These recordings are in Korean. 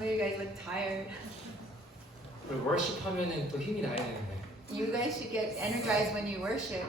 Some of you guys look tired. 우리 worship 하면은 또 힘이 나야 되는데. You guys should get energized when you worship.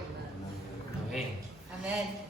아멘. Amen.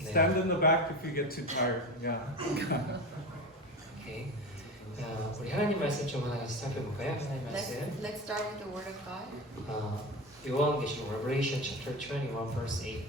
Stand in the back if you get too tired. Yeah. 오케이. 자, 우리 하나님 말씀 좀 하나 같이 살펴볼까요? 하나님 말씀. Let's start with the Word of God. 요한계시록 Revelation chapter 21 verse 8.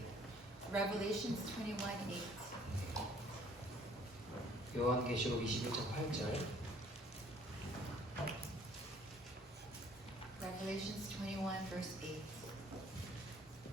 Revelations 21:8. 요한계시록 21장 8절. Revelations 21 verse 8.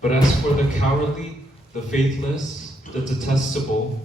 But as for the cowardly, the faithless, the detestable,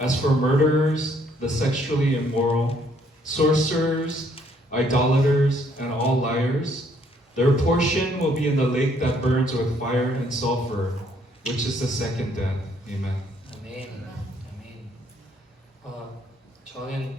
as for murderers, the sexually immoral, sorcerers, idolaters, and all liars, their portion will be in the lake that burns with fire and sulfur, which is the second death. Amen. 아멘. 아멘. 저는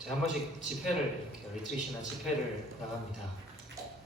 제가 한 번씩 집회를 이렇게 리트리트나 집회를 나갑니다.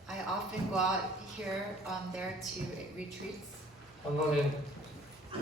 I often go out here, there to retreats. 한 번은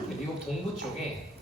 미국 동부 쪽에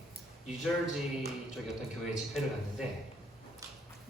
뉴저지 쪽의 어떤 교회 집회를 갔는데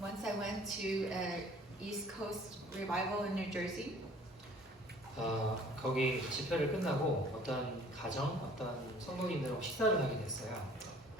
Once I went to East Coast Revival in New Jersey. 거기 집회를 끝나고 어떤 가정, 어떤 성도님들하고 식사를 하게 됐어요.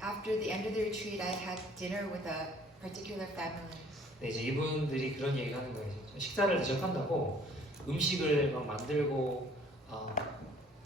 After the end of the retreat, I had dinner with a particular family. 네, 이제 이분들이 그런 얘기를 하는 거예요. 식사를 대접한다고 음식을 막 만들고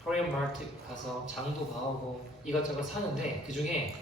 코리안 마트 가서 장도 봐오고 이것저것 사는데 그 중에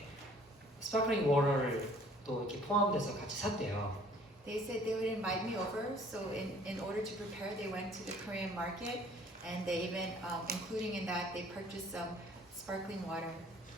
스파클링 워터를 또 이렇게 포함돼서 같이 샀대요. They said they would invite me over, so in order to prepare, they went to the Korean market, and they even, including in that, they purchased some sparkling water.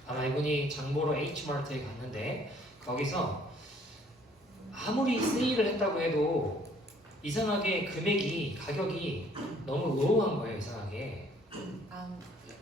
아마 이분이 장보러 H마트에 갔는데 거기서 아무리 세일을 했다고 해도 이상하게 가격이 너무 우롱한 거예요. 이상하게.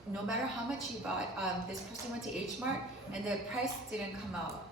No matter how much he bought, this person went to H Mart, and the price didn't come out.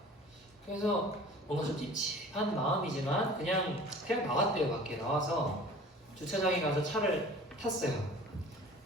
그래서 뭔가 좀 찝찝한 마음이지만 그냥 나왔대요. 밖에 나와서 주차장에 가서 차를 탔어요.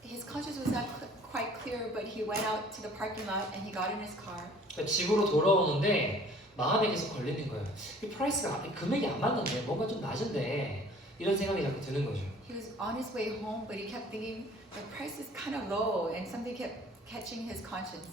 His conscience was not quite clear, but he went out to the parking lot and he got in his car. 그러니까 집으로 돌아오는데 마음에 계속 걸리는 거예요. 이 프라이스가 금액이 안 맞는데 뭔가 좀 낮은데 이런 생각이 자꾸 드는 거죠. He was on his way home, but he kept thinking the price is kind of low, and something kept catching his conscience.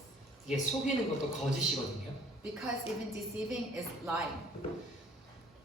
이게 속이는 것도 거짓이거든요. Because even deceiving is lying.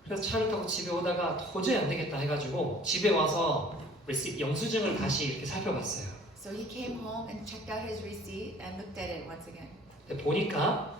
그래서 차를 타고 집에 오다가 도저히 안 되겠다 해가지고 집에 와서 영수증을 다시 이렇게 살펴봤어요. So he came home and checked out his receipt and looked at it once again. 근데 보니까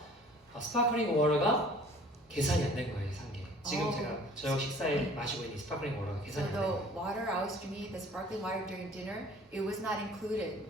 스파클링 워터가 계산이 안 된 거예요. 산 게. 지금 제가 저녁 식사에 마시고 있는 스파클링 워터가 So 계산이 안 된 the 거예요. water I was drinking, the sparkling water during dinner, it was not included.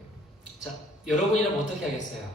자, 여러분이라면 어떻게 하겠어요?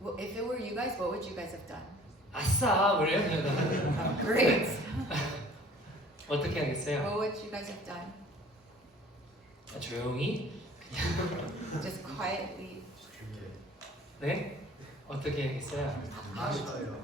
Well, if it were you guys, what would you guys have done? 아싸! 그래요? Great. 어떻게 하겠어요? What would you guys have done? 조용히? Just quietly. 네? 어떻게 하겠어요? 마셔요.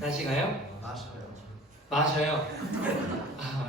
다시 가요? 마셔요. 마셔요.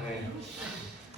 네.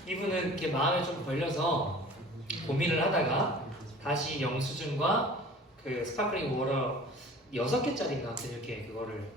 이분은 이렇게 마음에 좀 걸려서 고민을 하다가 다시 영수증과 그 스파클링 워터 6개짜리인가 아무튼 이렇게 그거를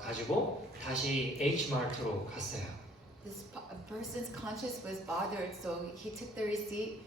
가지고 다시 H마트로 갔어요. This person's conscience was bothered, so he took the receipt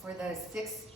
for the 6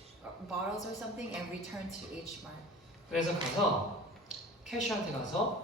bottles or something and returned to H Mart. 그래서 가서 캐셔한테 가서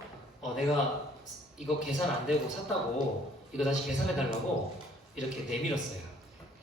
내가 이거 계산 안 되고 샀다고 이거 다시 계산해 달라고 이렇게 내밀었어요.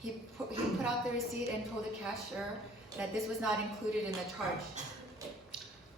He put out the receipt and told the cashier that this was not included in the charge.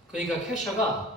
그러니까 캐셔가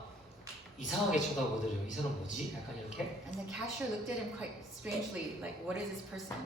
이상하게 쳐다보더래요. 이 사람 뭐지? 약간 이렇게. And the cashier looked at him quite strangely, like, what is this person?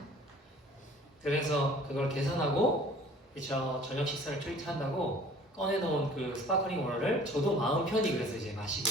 그래서 그걸 계산하고 저 저녁 식사를 트리트한다고 꺼내놓은 그 스파클링 워터를 저도 마음 편히 그래서 이제 마시게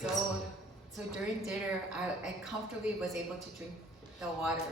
되었습니다. So during dinner, I comfortably was able to drink the water.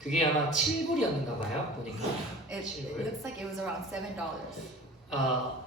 그게 아마 7불이었는가 봐요. 보니까. It looks like it was around $7.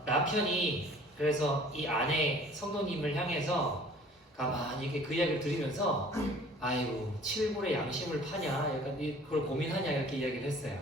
남편이 그래서 이 아내 성도님을 향해서 가만히 이렇게 그 이야기를 들으면서 아이고 7불의 양심을 파냐 약간 그걸 고민하냐 이렇게 이야기를 했어요.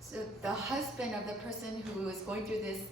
So the husband of the person who was going through this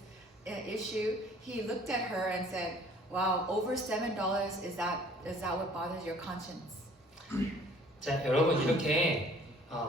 issue, he looked at her and said, "Wow, over $7 is that what bothers your conscience?" 자, 여러분 이렇게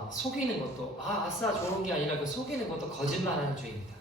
속이는 것도 아싸 좋은 게 아니라 그 속이는 것도 거짓말하는 죄입니다.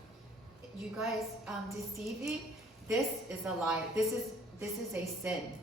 You guys deceiving, this is a lie. This is a sin.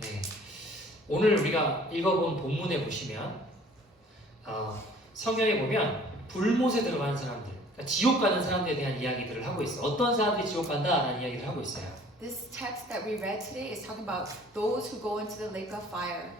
네. 오늘 우리가 읽어본 본문에 보시면 성경에 보면 불못에 들어가는 사람들, 그러니까 지옥 가는 사람들에 대한 이야기들을 하고 있어. 어떤 사람들이 지옥 간다라는 이야기를 하고 있어요. This text that we read today is talking about those who go into the lake of fire.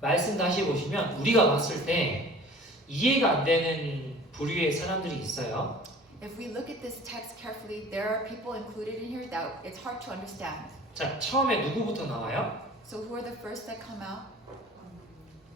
말씀 다시 보시면 우리가 봤을 때 이해가 안 되는 부류의 사람들이 있어요. If we look at this text carefully, there are people included in here that it's hard to understand. 자, 처음에 누구부터 나와요? So who are the first that come out?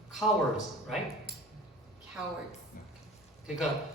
Cowards, right? Cowards. 그러니까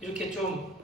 이렇게 좀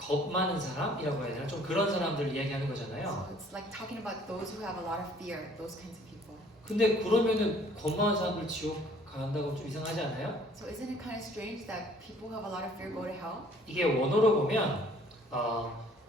겁 많은 사람이라고 해야 되나? 좀 그런 사람들 이야기하는 거잖아요. So it's like talking about those who have a lot of fear, those kinds of people. 근데 그러면은 겁 많은 사람들 지옥 간다고 좀 이상하지 않아요? So isn't it kind of strange that people who have a lot of fear go to hell? 이게 원어로 보면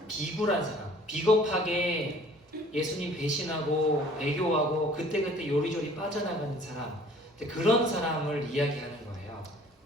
비굴한 사람, 비겁하게 예수님 배신하고 배교하고 그때그때 요리조리 빠져나가는 사람, 그런 사람을 이야기하는 거예요.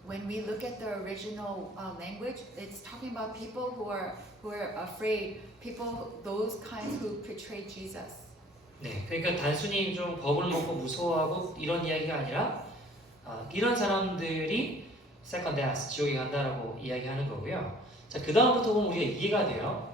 When we look at the original language, it's talking about people who are afraid, people those kinds who betray Jesus. 네, 그러니까 단순히 좀 겁을 먹고 무서워하고 이런 이야기가 아니라 이런 사람들이 second death, 지옥에 간다라고 이야기하는 거고요. 자, 그 다음부터 보면 우리가 이해가 돼요.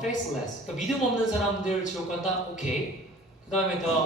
faithless, 그러니까 믿음 없는 사람들 지옥 간다, 오케이. 그 다음에 the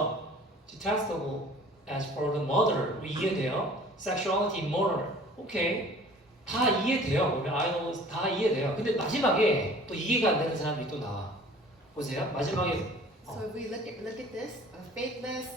detestable as for the murderer, 이해돼요. sexuality, immoral, 오케이. 다 이해돼요. 보면 idols 다 이해돼요. 근데 마지막에 또 이해가 안 되는 사람들이 또 나와. 보세요. 마지막에 So if we look at this, faithless,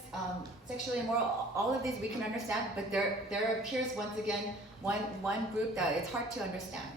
sexually immoral, all of these we can understand, but there appears once again one group that it's hard to understand.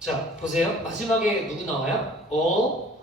자, 보세요. 마지막에 누구 나와요? All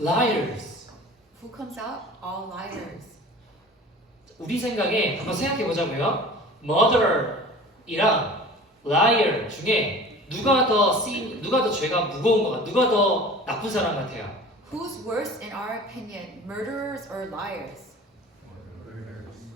liars. Who comes out? All liars. 우리 생각에 한번 생각해 보자고요. murder이랑 liar 중에 누가 더 죄가 무거운 것 같아? 누가 더 나쁜 사람 같아요? Who's worse in our opinion, murderers or liars?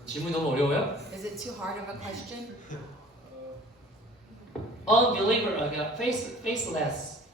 질문 너무 어려워요? Is it too hard of a question? unbeliever, 그러니까 faithless.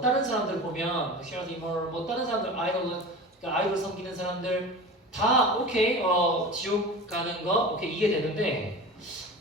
다른 사람들 보면 sexuality immoral, 뭐 다른 사람들 아이돌 섬기는 사람들 다 오케이, 지옥 가는 거 오케이 이해되는데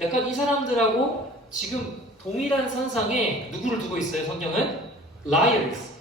약간 이 사람들하고 지금 동일한 선상에 누구를 두고 있어요? 성경은 liars.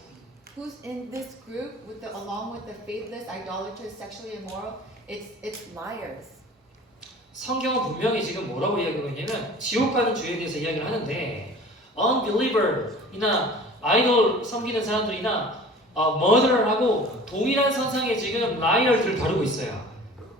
Who's in this group along with the faithless, idolaters, sexually immoral? It's liars. 성경은 분명히 지금 뭐라고 이야기하고 있냐면 지옥 가는 죄에 대해서 이야기를 하는데 unbeliever이나 아이돌 섬기는 사람들이나 murderer하고 동일한 선상에 지금 liar들을 다루고 있어요.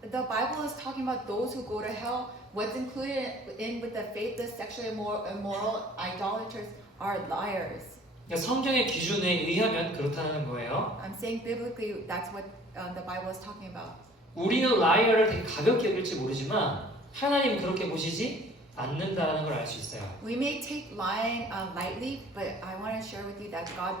The Bible is talking about those who go to hell. What's included in with the faithless, sexually immoral, idolaters are liars. 그러니까 성경의 기준에 의하면 그렇다는 거예요. I'm saying biblically that's what the Bible is talking about. 우리는 liar를 되게 가볍게 여길지 모르지만 하나님은 그렇게 보시지 않는다는 걸 알 수 있어요. We may take lying lightly, but I want to share with you that God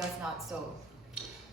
does not so.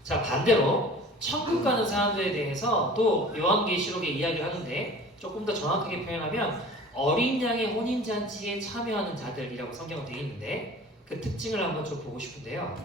자, 반대로 천국 가는 사람들에 대해서 또 요한계시록에 이야기를 하는데 조금 더 정확하게 표현하면 어린 양의 혼인잔치에 참여하는 자들이라고 성경은 되어 있는데 그 특징을 한번 좀 보고 싶은데요.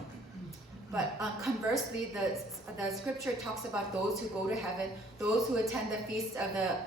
But conversely, the scripture talks about those who go to heaven, those who attend the feast of the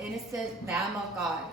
innocent Lamb of God.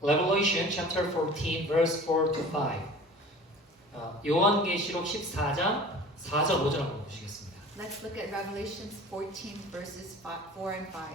Revelation chapter 14 verse 4 to 5. 요한계시록 14장 4절 5절 한번 보시겠습니다. Let's look at Revelations 14 verses 4 and 5.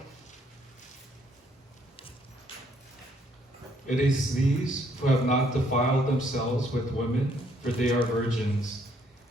It is these who have not defiled themselves with women, for they are virgins.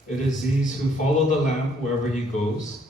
It is these who follow the Lamb wherever he goes.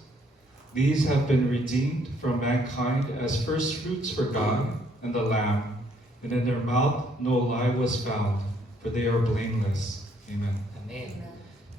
These have been redeemed from mankind as first fruits for God and the Lamb, and in their mouth no lie was found, for they are blameless. Amen. 아멘.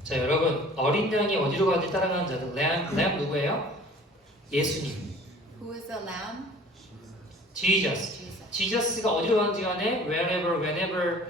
자, 여러분 어린 양이 어디로 가는지 따라가는 자들 램 누구예요? 예수님. Who is the Lamb? Jesus. Jesus. 지저스가 어디로 가는지 간에 wherever, whenever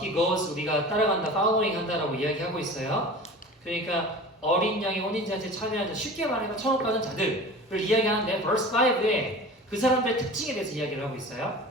he goes 우리가 따라간다, following 한다라고 이야기하고 있어요. 그러니까 어린 양의 혼인잔치에 참여하는 자, 쉽게 말하면 천국 가는 자들을 이야기하는데 verse 5에 그 사람들의 특징에 대해서 이야기를 하고 있어요.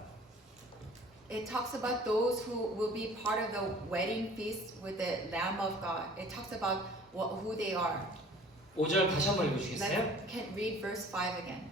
It talks about those who will be part of the wedding feast with the Lamb of God. It talks about who they are. 5절 다시 한번 읽어주시겠어요? Can read verse 5 again.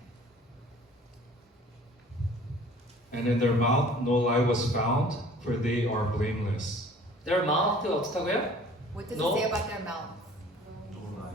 And in their mouth no lie was found, for they are blameless. Their mouth 어떻다고요? What does No. it say about their mouth?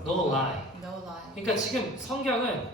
No lie. No lie. 그러니까 지금 성경은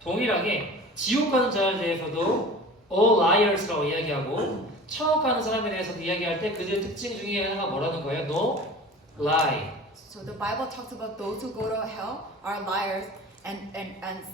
동일하게 지옥 가는 자에 대해서도 all liars라고 이야기하고 천국 가는 사람에 대해서도 이야기할 때 그들의 특징 중에 하나가 뭐라는 거예요? No lie. So the Bible talks about those who go to hell are liars, and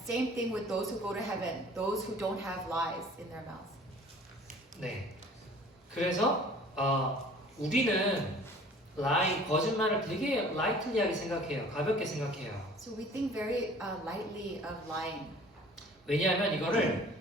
same thing with those who go to heaven, those who don't have lies in their mouths. 네. 그래서 우리는 lie 거짓말을 되게 lightly하게 생각해요. 가볍게 생각해요. So we think very lightly of lying. 왜냐하면 이거를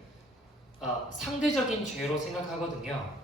상대적인 죄로 생각하거든요.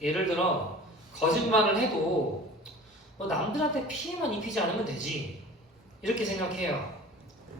예를 들어 거짓말을 해도 뭐 남들한테 피해만 입히지 않으면 되지 이렇게 생각해요.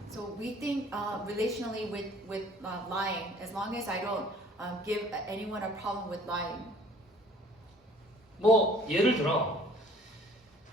So we think relationally with lying, as long as I don't give anyone a problem with lying. 뭐 예를 들어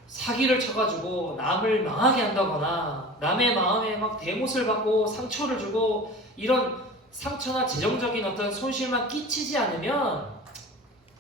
사기를 쳐가지고 남을 망하게 한다거나 남의 마음에 막 대못을 받고 상처를 주고 이런 상처나 재정적인 어떤 손실만 끼치지 않으면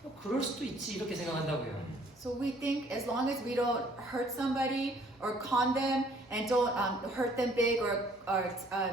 뭐 그럴 수도 있지 이렇게 생각한다고요. So we think as long as we don't hurt somebody or con them and don't hurt them big or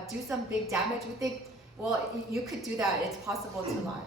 do some big damage, we think, well, you could do that. It's possible to lie.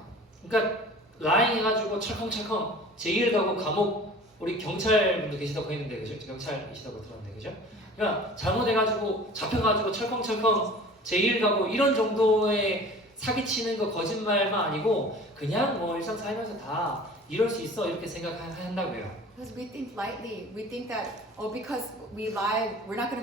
그러니까 라잉 해가지고 철컹철컹 제일 가고 감옥 우리 경찰분도 계시다고 했는데 그죠? 경찰이시다고 들었는데 그죠? 그러니까 잘못해가지고 잡혀가지고 철컹철컹 제일 가고 이런 정도의 사기치는 거 거짓말만 아니고 그냥 뭐 일상 살면서 다 이럴 수 있어 이렇게 생각한다고요. Because we think lightly. We think that because we lie, we're not going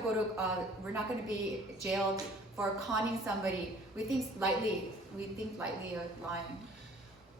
to be jailed for conning somebody. We think lightly. We think lightly of lying.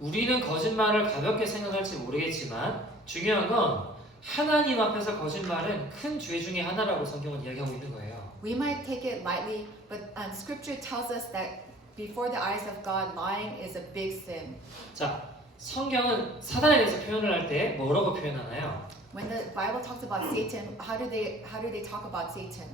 우리는 거짓말을 가볍게 생각할지 모르겠지만 중요한 건 하나님 앞에서 거짓말은 큰 죄 중에 하나라고 성경은 이야기하고 있는 거예요. We might take it lightly, but Scripture tells us that before the eyes of God, lying is a big sin. 자, 성경은 사단에 대해서 표현을 할 때 뭐라고 표현하나요? When the Bible talks about Satan, how do they talk about Satan?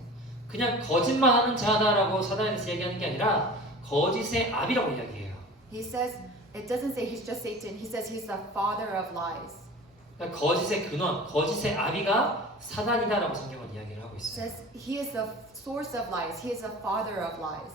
그냥 거짓말하는 자다라고 사단에 대해서 얘기하는 게 아니라 거짓의 아비라고 이야기해요. He says it doesn't say he's just Satan. He says he's the father of lies. 그러니까 거짓의 근원, 거짓의 아비가 사단이다라고 성경은 이야기를 하고 It 있어요. says he is the source of lies. He is the father of lies.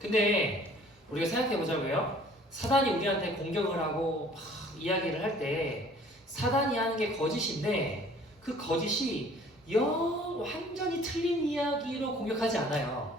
근데 우리가 생각해 보자고요. 사단이 우리한테 공격을 하고 이야기를 할 때 사단이 하는 게 거짓인데 그 거짓이 완전히 틀린 이야기로 공격하지 않아요.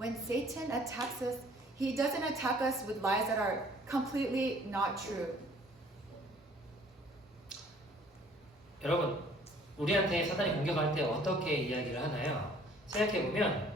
When Satan attacks us, he doesn't attack us with lies that are completely not true. 여러분, 우리한테 사단이 공격할 때 어떻게 이야기를 하나요? 생각해 보면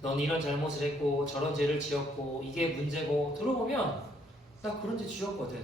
넌 이런 잘못을 했고 저런 죄를 지었고 이게 문제고 들어보면 나 그런 죄 지었거든.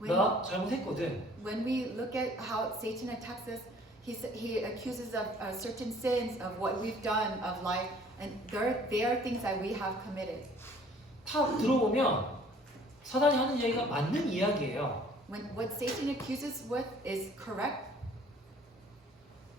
나 잘못했거든. When we look at how Satan attacks us, he accuses of certain sins of what we've done of life, and they are things that we have committed. 다 들어보면 사단이 하는 이야기가 맞는 이야기예요. When what Satan accuses with is correct,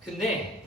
근데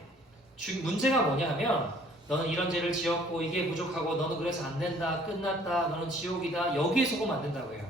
문제가 뭐냐 하면 너는 이런 죄를 지었고 이게 부족하고 너는 그래서 안 된다, 끝났다, 너는 지옥이다 여기에 속으면 안 된다고요.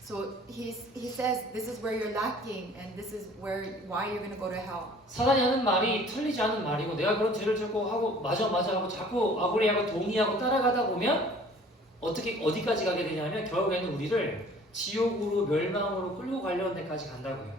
so he says this is where you're lacking, and this is why you're going to go to hell. 사단이 하는 말이 틀리지 않은 말이고 내가 그런 죄를 짓고 하고 맞아 하고 자꾸 아브레하고 동의하고 따라가다 보면 어디까지 가게 되냐면 결국에는 우리를 지옥으로 멸망으로 끌고 가려는 데까지 간다고요.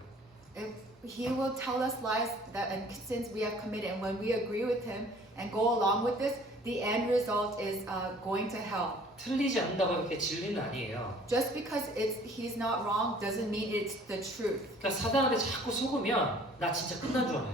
He will tell us lies that and sins we have committed, and when we agree with him and go along with this, the end result is going to hell. 틀리지 않는다고 이렇게 진리는 아니에요. Just because he's not wrong doesn't mean it's the truth. 그러니까 사단한테 자꾸 속으면 나 진짜 끝난 줄 알아요.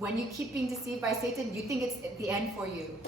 When you keep being deceived by Satan, you think it's the end for you.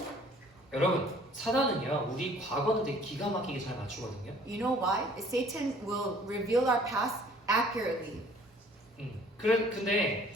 여러분, 사단은요 우리 과거는 되게 기가 막히게 잘 맞추거든요. You know why? Satan will reveal our past accurately. 근데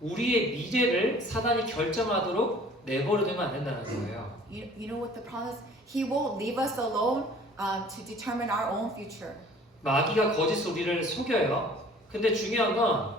우리의 미래를 사단이 결정하도록 내버려두면 안 된다는 거예요. You know what the problem is? He won't leave us alone to determine our own future. 마귀가 거짓 우리를 속여요. 근데 중요한 건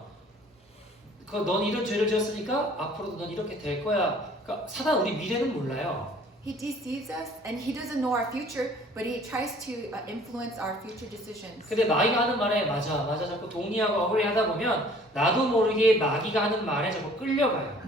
넌 이런 죄를 지었으니까 앞으로도 넌 이렇게 될 거야. 그러니까 사단 우리 미래는 몰라요. He deceives us and he doesn't know our future, but he tries to influence our future decisions. 근데 마귀가 하는 말에 맞아 자꾸 동의하고 어그리하다 보면 나도 모르게 마귀가 하는 말에 자꾸 끌려가요.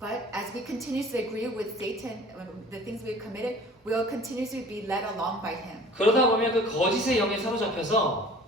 But as we continuously agree with Satan, the things we've committed, we'll continuously be led along by him. 그러다 보면 그 거짓의 영에 사로잡혀서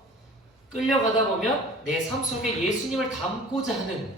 끌려가다 보면 내 삶 속에 예수님을 닮고자 하는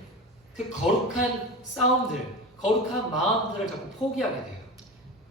그 거룩한 싸움들, 거룩한 마음들을 자꾸 포기하게 돼요.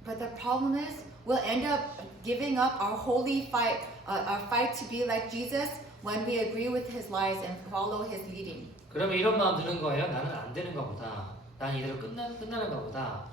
But the problem is, we'll end up giving up our holy fight, our fight to be like Jesus, when we agree with his lies and follow his leading. 그러면 이런 마음 드는 거예요. 나는 안 되는가 보다. 난 이대로 끝나는가 보다.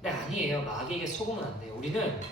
근데 아니에요. 마귀에게 속으면 안 돼요. 우리는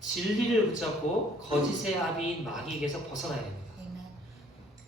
진리를 붙잡고 거짓의 아비인 마귀에게서 벗어나야 됩니다. Amen.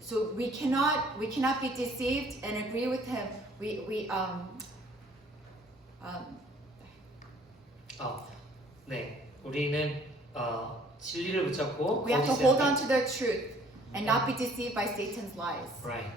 So we cannot be deceived and agree with him. 네, 우리는 진리를 붙잡고 We have to 거짓의 hold 아비- on to the truth and not be deceived by Satan's lies. Right.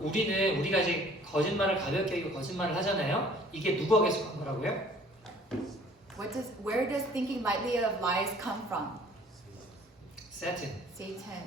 우리가 이제 거짓말을 가볍게 여기고 거짓말을 하잖아요. 이게 누구에게 속한 거라고요? Where does thinking lightly of lies come from? Satan. Satan.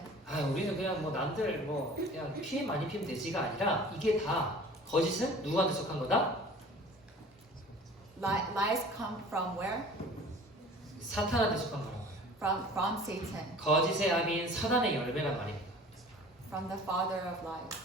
우리는 그냥 뭐 남들 뭐 그냥 피해 많이 피면 되지가 아니라 이게 다 거짓은 누구한테 속한 거다? Lies come from where? 사탄한테 속한 거라고요. From Satan, 거짓의 아비인 사단의 열매란 말입니다. from the father of lies.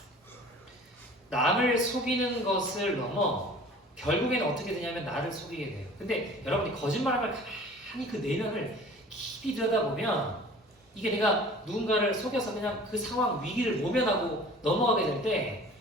남을 속이는 것을 넘어 결국에는 어떻게 되냐면 나를 속이게 돼요. 근데 여러분이 거짓말을 가만히 그 내면을 깊이 들여다보면 이게 내가 누군가를 속여서 그냥 그 상황 위기를 모면하고 넘어가게 될 때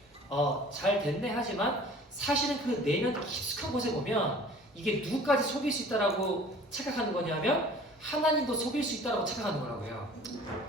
잘 됐네 하지만 사실은 그 내면 깊숙한 곳에 보면 이게 누구까지 속일 수 있다라고 착각하는 거냐면 하나님도 속일 수 있다라고 착각하는 거라고요.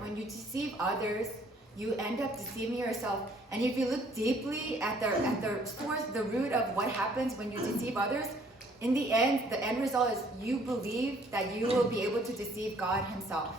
When you deceive others, you end up deceiving yourself. And if you look deeply at the source, the root of what happens when you deceive others, in the end result is you believe that you will be able to deceive God Himself.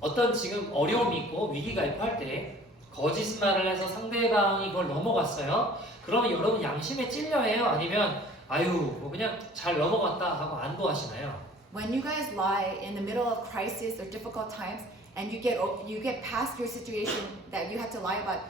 어떤 지금 어려움이 있고 위기가 있고 할 때 거짓말을 해서 상대방이 그걸 넘어갔어요. 그러면 여러분 양심에 찔려해요? 아니면 아유 뭐 그냥 잘 넘어갔다 하고 안도하시나요? When you guys lie in the middle of crisis or difficult times, and you get past your situation that you had to lie about,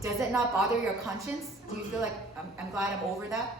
does it not bother your conscience? Do you feel like I'm glad I'm over that?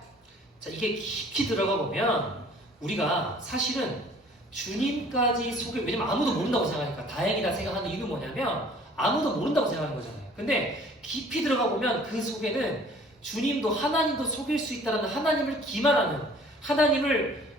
자 이게 깊이 들어가 보면 우리가 사실은 주님까지 속일 왜냐면 아무도 모른다고 생각하니까 다행이다 생각하는 이유는 뭐냐면 아무도 모른다고 생각하는 거잖아요. 근데 깊이 들어가 보면 그 속에는 주님도 하나님도 속일 수 있다는 하나님을 기만하는 하나님을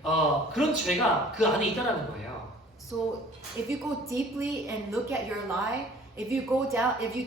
그런 죄가 그 안에 있다라는 거예요. So if you go deeply and look at your lie, if you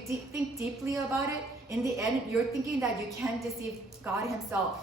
think deeply about it, in the end you're thinking that you can deceive God Himself.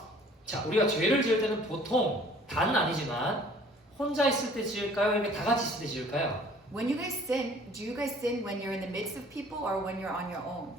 자 우리가 죄를 지을 때는 보통 다는 아니지만 혼자 있을 때 지을까요? 이렇게 다 같이 있을 때 지을까요? When you guys sin, do you guys sin when you're in the midst of people or when you're on your own?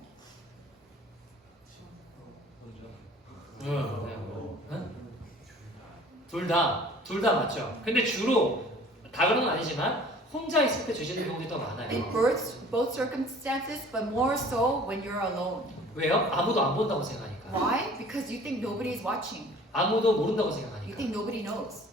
둘 다 맞죠. 근데 주로 다 그런 건 아니지만 혼자 있을 때 죄 짓는 경우들이 더 많아요. In both circumstances, but more so when you're alone. 왜요? 아무도 안 본다고 생각하니까. Why? Because you think nobody's watching. 아무도 모른다고 You 생각하니까. think nobody knows.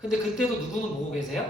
근데 그때도 누구는 보고 계세요?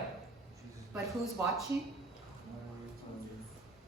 But who's watching?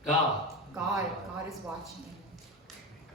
God, God is watching.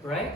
right?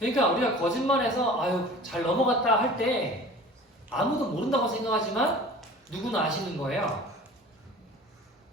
그러니까 우리가 거짓말해서 아유 잘 넘어갔다 할 때 아무도 모른다고 생각하지만 누구는 아시는 거예요.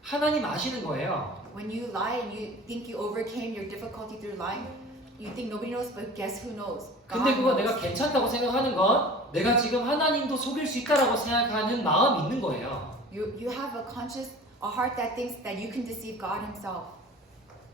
하나님 아시는 거예요. When you lie and you think you overcame your difficulty through lying, you think nobody knows, but guess who knows? 근데 그거 knows. 내가 괜찮다고 생각하는 건 내가 지금 하나님도 속일 수 있다라고 생각하는 마음이 있는 거예요. You have a heart that thinks that you can deceive God Himself.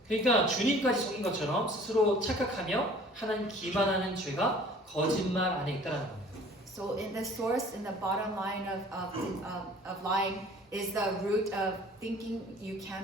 그러니까 주님까지 속인 것처럼 스스로 착각하며 하나님 기만하는 죄가 거짓말 안에 있다는 겁니다. So in the source, in the bottom line of lying is the root of thinking you can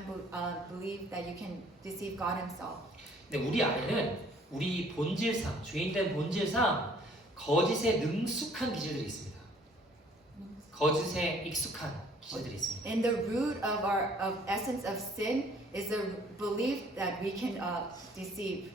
believe that you can deceive God Himself. 근데 우리 안에는 우리 본질상 죄인된 본질상 거짓에 능숙한 기질들이 있습니다. 거짓에 익숙한 기제들이 있습니다. In the root of our of essence of sin is the belief that we can deceive.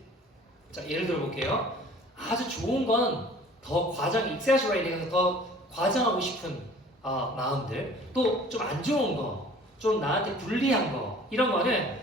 자, 예를 들어 볼게요. 아주 좋은 건 더 과장, exaggerate해서 더 과장하고 싶은 마음들, 또 좀 안 좋은 거, 좀 나한테 불리한 거, 이런 거는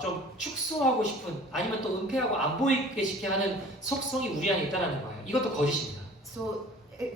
좀 축소하고 싶은, 아니면 또 은폐하고 안 보이게 쉽게 하는 속성이 우리 안에 있다는 거예요. 이것도 거짓입니다. So,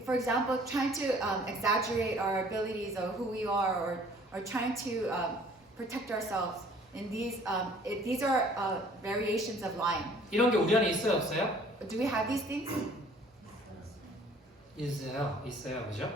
for example, trying to exaggerate our abilities or who we are, or trying to protect ourselves. And these are variations of lying. 이런 게 우리 안에 있어요, 없어요? Do we have these things? 있어요, 그죠?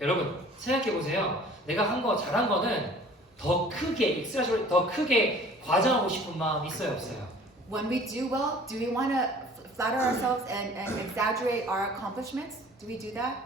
여러분 생각해 보세요. 내가 한 거 잘한 거는 더 크게 exaggerate, 더 크게 과장하고 싶은 마음 있어요, 없어요? When we do well, do we want to flatter ourselves and exaggerate our accomplishments? Do we do that?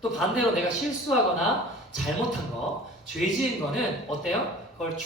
또 반대로 내가 실수하거나 잘못한 거, 죄 지은 거는 어때요? 그걸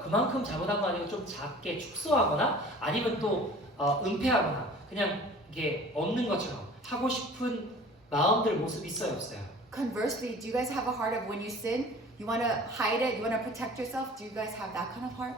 그만큼 잘못한 거 아니고 좀 작게 축소하거나 아니면 또 은폐하거나 그냥 이게 없는 것처럼 하고 싶은 마음들 모습 있어요, 없어요? Conversely, do you guys have a heart of when you sin, you want to hide it, you want to protect yourself? Do you guys have that kind of heart?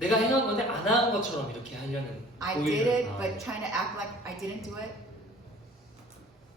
내가 행한 건데 안 한 것처럼 이렇게 하려는 I did it, but trying to act like I didn't do it.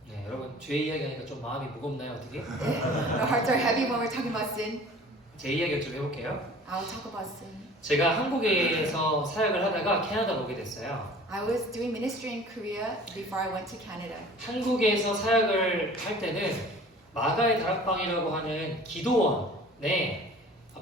네, 여러분 죄 이야기하니까 좀 마음이 무겁나요, 어떻게? Our hearts are heavy when we're talking about sin. 제 이야기를 좀 해볼게요. I'll talk about sin. 제가 한국에서 사역을 하다가 캐나다 오게 됐어요. I was doing ministry in Korea before I went to Canada. 한국에서 사역을 할 때는 마가의 다락방이라고 하는 기도원에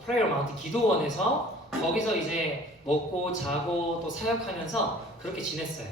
프레이어 마운틴 기도원에서 거기서 이제 먹고 자고 또 사역하면서 그렇게 지냈어요.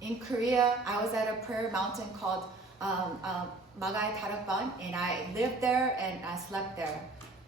In Korea, I was at a prayer mountain called Magae Darakban, and I lived there and I slept there.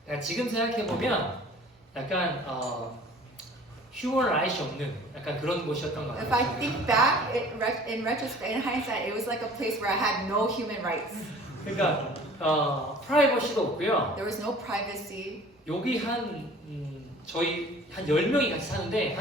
그러니까 지금 생각해 보면 약간 휴먼 라이트 없는 약간 그런 곳이었던 것 If I 같아요. think back, in retrospect, in hindsight, it was like a place where I had no human rights. 그러니까 프라이버시도 없고요. There was no privacy. 여기 저희 한 10명이 같이 사는데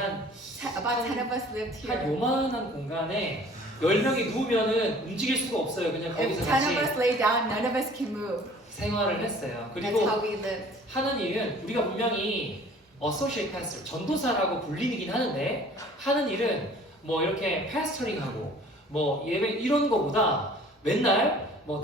About 10 of us lived 한 here. 요만한 공간에 10명이 누우면은 움직일 수가 없어요. 그냥 If 거기서 10 같이 of us lay down, none of us can move. 생활을 했어요. That's 그리고 how we lived. 하는 일은 우리가 분명히 associate pastor, 전도사라고 불리긴 하는데 하는 일은 뭐 이렇게 pastoring하고 뭐 예배 이런 거보다 맨날 뭐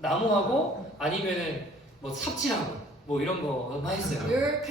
나무하고 아니면은 뭐 삽질하고 뭐 이런 거만 했어요. We were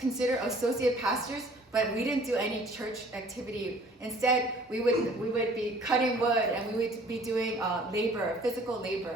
considered associate pastors, but we didn't do any church activity. Instead, we would be cutting wood and we would be doing labor, physical labor.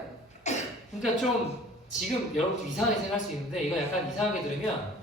그러니까 좀 지금 여러분 좀 이상하게 생각할 수 있는데 이거 약간 이상하게 들으면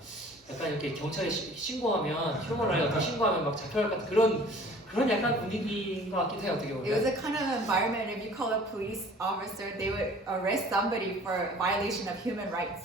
약간 이렇게 경찰에 신고하면 휴먼 라이트 신고하면 막 잡혀갈 것 같은 그런 약간 분위기인 것 같기도 해요. 어떻게 It was 보면. a kind of environment. If you call a police officer, they would arrest somebody for violation of human rights.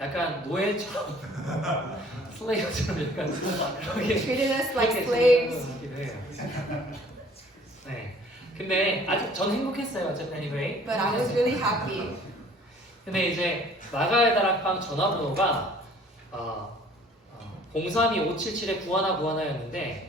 약간 노예처럼 슬레이브처럼 약간 그렇게 Treated us like 그렇게 slaves. 생각하기도 해요. 네. 근데 아직 전 행복했어요. 어쨌든 anyway. But I was really happy. 근데 이제 마가의 다락방 전화번호가 032-577-9191였는데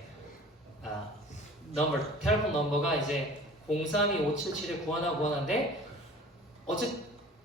텔레폰 넘버가 이제 032-577-9191인데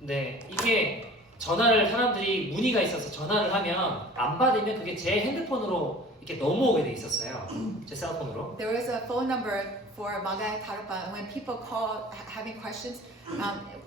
네, 이게 전화를 사람들이 문의가 있어서 전화를 하면 안 받으면 그게 제 핸드폰으로 이렇게 넘어오게 돼 있었어요. 제 셀폰으로. There was a phone number for Magae Darakban. When people call having questions,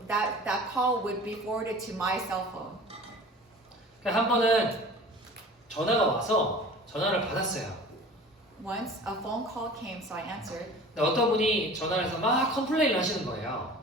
that call would be forwarded to my cell phone. 그러니까 한 번은 전화가 와서 전화를 받았어요. Once a phone call came, so I answered, 근데 어떤 분이 전화를 해서 막 컴플레인을 하시는 거예요.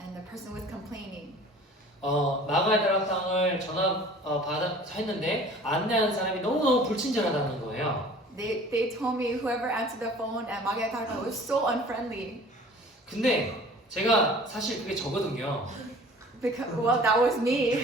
and the person was complaining. 마가의 다락방을 했는데 안내하는 사람이 너무너무 불친절하다는 거예요. They told me whoever answered the phone at Magae Darakban was so unfriendly. 근데 제가 사실 그게 저거든요. Because well, that was me.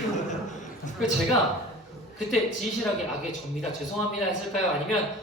그래서 제가 그때 진실하게 그게 접니다. 죄송합니다 했을까요? 아니면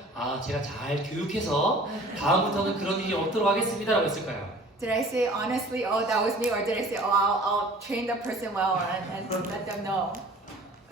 제가 잘 교육해서 다음부터는 그런 일이 없도록 하겠습니다라고 했을까요? Did I say honestly, oh, that was me, or did I say, oh, I'll train the person well and let them know?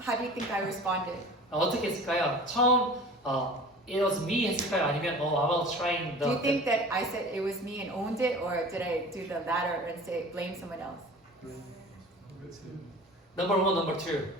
How do you think I responded? 어떻게 했을까요? 처음 it was me 했을까요? 아니면 I will try Do you think that I said it was me and owned it, or did I do the latter and say blame someone else? Number 1, number 2.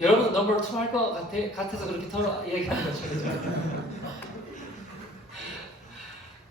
여러분 number 2 할 것 같아서 그렇게 얘기하는 거죠. 그죠?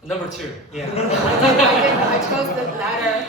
Number 2. Yeah. I chose the latter.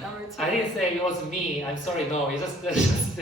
Number 2. I didn't say it was me. I'm sorry. No. It's just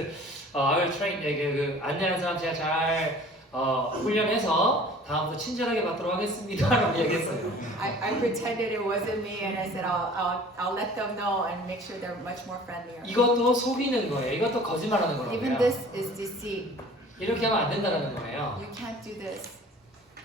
I will train. 그 안내하는 사람 제가 잘 훈련해서 다음부터 친절하게 받도록 하겠습니다라고 얘기했어요. I pretended it wasn't me, and I said I'll let them know and make sure they're much more friendlier. 이것도 속이는 거예요. 이것도 거짓말하는 Even 거라고요. this is deceit. 이렇게 하면 안 된다는 거예요. You can't do this.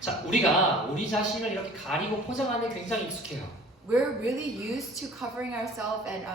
자, 우리가 우리 자신을 이렇게 가리고 포장하는 게 굉장히 익숙해요. We're really used to covering ourselves and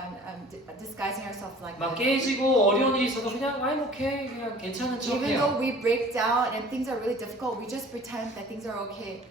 disguising ourselves like 막 this. 깨지고 어려운 일이 있어도 그냥 I'm okay, 그냥 괜찮은 Even 척해요. though we break down and things are really difficult, we just pretend that things are okay.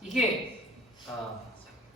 이게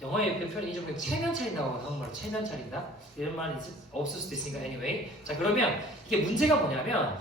영어의 그 표현이 좀 체면 차린다고 한국말로 체면 차린다 이런 말이 없을 수도 있으니까 anyway. 자 그러면 이게 문제가 뭐냐면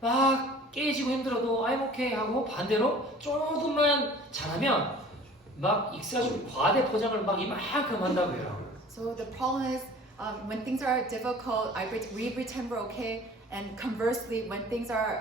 막 깨지고 힘들어도 I'm okay 하고 반대로 조금만 잘하면 막 익숙해지고 과대 포장을 막 이만큼 한다고요. So the problem is when things are difficult, we pretend we're okay, and conversely, when things are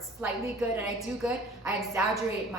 slightly good and I do good, I exaggerate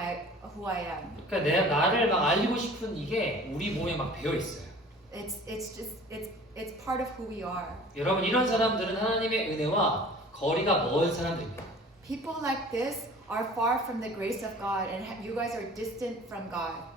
who I am. 그러니까 나를 막 알리고 싶은 이게 우리 몸에 막 배어 있어요. It's part of who we are. 여러분 이런 사람들은 하나님의 은혜와 거리가 먼 사람들입니다. People like this are far from the grace of God, and you guys are distant from God.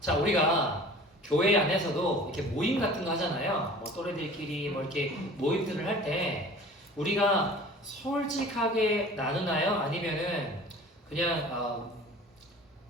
자 우리가 교회 안에서도 이렇게 모임 같은 거 하잖아요. 뭐 또래들끼리 뭐 이렇게 모임들을 할 때 우리가 솔직하게 나누나요? 아니면은 그냥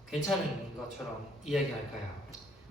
괜찮은 것처럼 이야기할까요?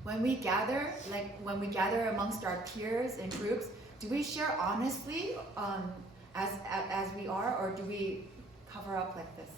When we gather amongst our peers and groups, do we share honestly as we are, or do we cover up like this?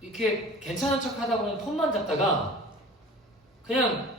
이렇게 괜찮은 척 하다 보면 폰만 잡다가 그냥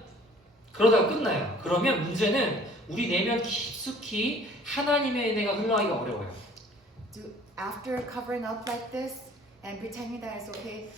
그러다가 끝나요. 그러면 문제는 우리 내면 깊숙이 하나님의 은혜가 흘러가기가 어려워요. After covering up like this and pretending that it's okay,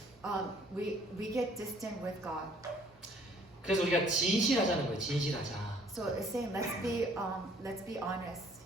we get distant with God. 그래서 우리가 진실하자는 거예요. 진실하자. So it's saying let's be honest.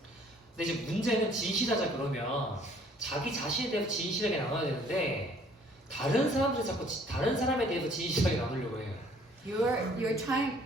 근데 이제 문제는 진실하자 그러면 자기 자신에 대해서 진실하게 나눠야 되는데 다른 사람들이 자꾸 다른 사람에 대해서 진실하게 나누려고 해요. You're trying,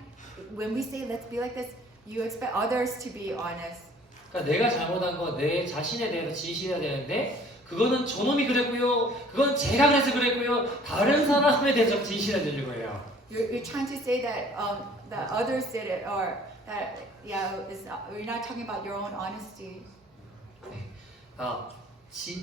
when we say let's be like this, you expect others to be honest. 그러니까 내가 잘못한 거 내 자신에 대해서 진실해야 되는데 그거는 저놈이 그랬고요. 그건 제가 그래서 그랬고요. 다른 사람에 대해서 진실해지려고 해요. You're trying to say that that others did it, or that you're not talking about your own honesty. 네.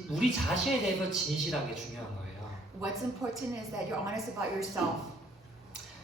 우리 자신에 대해서 진실한 게 중요한 거예요. What's important is that you're honest about yourself.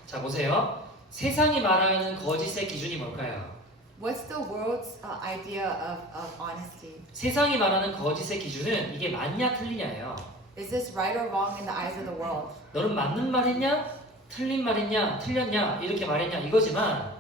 자 보세요. 세상이 말하는 거짓의 기준이 뭘까요? What's the world's idea of honesty? 세상이 말하는 거짓의 기준은 이게 맞냐 틀리냐예요. Is this right or wrong in the eyes of the world? 너는 맞는 말했냐? 틀린 말했냐? 틀렸냐? 이렇게 말했냐? 이거지만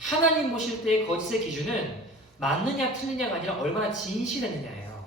하나님 보실 때의 거짓의 기준은 맞느냐 틀리냐가 아니라 얼마나 진실했느냐예요.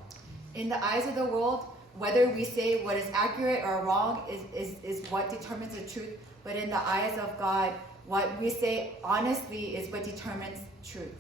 In the eyes of the world, whether we say what is accurate or wrong is what determines the truth. But in the eyes of God, what we say honestly is what determines truth.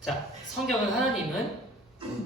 자, 성경은 하나님은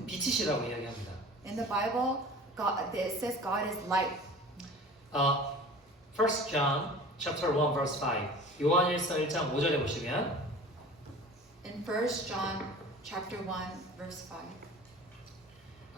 빛이시라고 이야기합니다. In the Bible, it says God is light. 1 John chapter 1 verse 5. 요한일서 1장 5절에 보시면 In 1 John chapter 1 verse 5.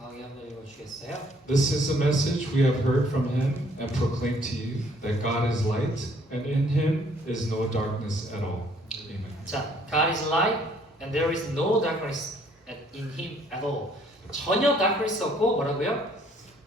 여기 한번 읽어주시겠어요? This is the message we have heard from him and proclaimed to you, that God is light, and in him is no darkness at all. Amen. 자, God is light and there is no darkness in him at all. 전혀 darkness 없고 뭐라고요?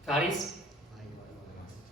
God is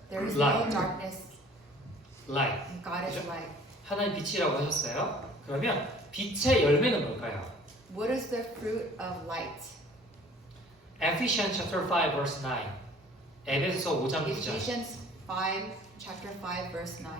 There is Light. no darkness. light. And God is 그죠? light. 하나님 빛이라고 하셨어요. 그러면 빛의 열매는 뭘까요? What is the fruit of light? Ephesians chapter 5 verse 9. 에베소서 5장 9절. Ephesians 5 chapter 5 verse 9.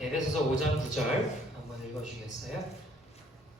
에베소서 5장 9절 한번 읽어주시겠어요?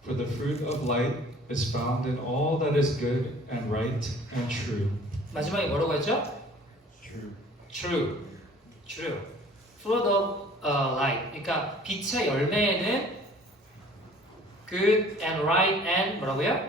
For the fruit of light is found in all that is good and right and true. 마지막에 뭐라고 했죠? True. True. Fruit of light. 그러니까 빛의 열매에는 good and right and 뭐라고요?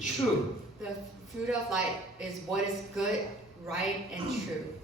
true. The fruit of light is what is good, right, and true.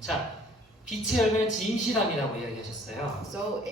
자, 빛의 열매는 진실함이라고 이야기하셨어요. So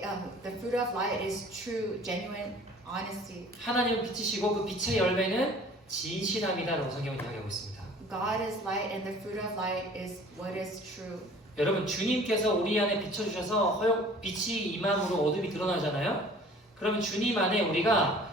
the fruit of light is true, genuine honesty. 하나님은 빛이시고 그 빛의 열매는 진실함이다라고 성경은 이야기하고 있습니다. God is light, and the fruit of light is what is true. 여러분 주님께서 우리 안에 비춰주셔서 빛이 임함으로 어둠이 드러나잖아요. 그러면 주님 안에 우리가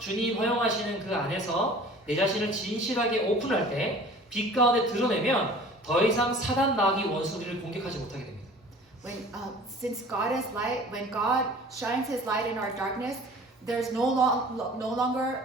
주님 허용하시는 그 안에서 내 자신을 진실하게 오픈할 때 빛 가운데 드러내면 더 이상 사단 마귀 원수 우리를 공격하지 못하게 됩니다. When since God is light, when God shines His light in our darkness, there's no longer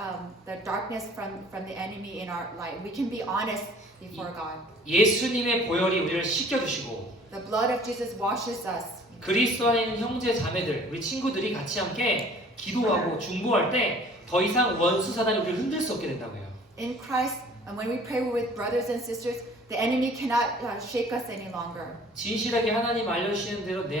the darkness from the enemy in our light. We can be honest before God. 예수님의 보혈이 우리를 씻겨주시고 The blood of Jesus washes us. 그리스도 안에 있는 형제 자매들, 우리 친구들이 같이 함께 기도하고 중보할 때 더 이상 원수 사단이 우리를 흔들 수 없게 된다고요. In Christ, and when we pray with brothers and sisters, the enemy cannot shake us any longer. 진실하게 하나님 알려주시는 대로 내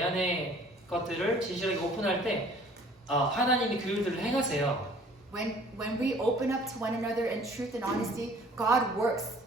안의 것들을 진실하게 오픈할 때 하나님이 그 일들을 행하세요. When we open up to one another in truth and honesty, God works.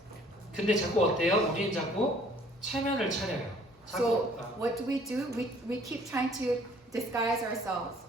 근데 자꾸 어때요? 우리는 자꾸 체면을 차려요. So what do? We keep trying to disguise ourselves.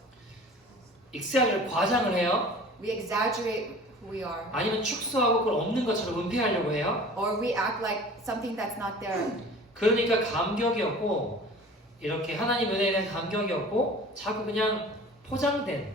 익세하려고 과장을 해요. We exaggerate who we are. 아니면 축소하고 그걸 없는 것처럼 은폐하려고 해요. Or we act like something that's not there. 그러니까 감격이 없고 이렇게 하나님 은혜에 대한 감격이 없고 자꾸 그냥 포장된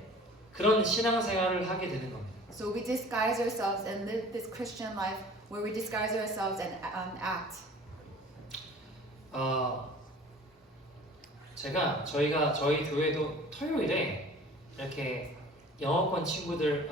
그런 신앙생활을 하게 되는 겁니다. So we disguise ourselves and live this Christian life where we disguise ourselves and act. 저희 교회도 토요일에 이렇게 영어권 친구들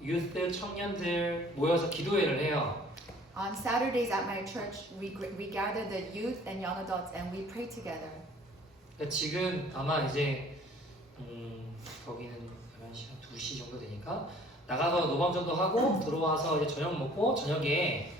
유스 청년들 모여서 기도회를 해요. On Saturdays at my church, we gather the youth and young adults and we pray together. 지금 아마 이제 거기는 11시, 2시 정도 되니까 나가서 노방 정도 하고 들어와서 이제 저녁 먹고 저녁에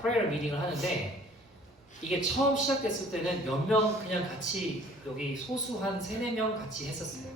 prayer 미팅을 하는데 이게 처음 시작됐을 때는 몇 명 그냥 같이 여기 소수한 3-4명 같이 했었어요.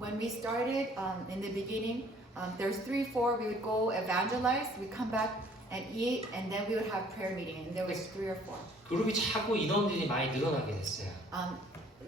When we started in the beginning, there's 3-4. We would go evangelize, we come back and eat, and then we would have prayer meeting. And there was 3 or 4. 그룹이 자꾸 인원들이 많이 늘어나게 됐어요.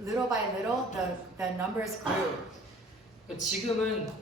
Little by little, the numbers grew. 지금은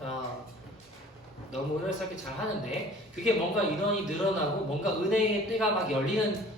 너무 은혜스럽게 잘 하는데 그게 뭔가 인원이 늘어나고 뭔가 은혜의 때가 막 열리는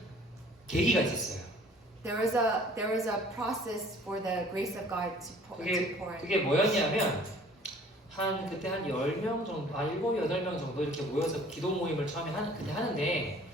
계기가 있었어요. There was a process for the grace of God to pour in. 그게 뭐였냐면 그때 한 10명 정도, 7, 8명 정도 이렇게 모여서 기도 모임을 처음에 그때 하는데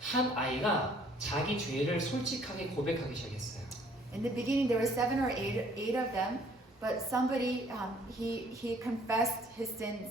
한 아이가 자기 죄를 솔직하게 고백하기 시작했어요. In the beginning, there were 7 or 8 of them, but somebody he confessed his sins.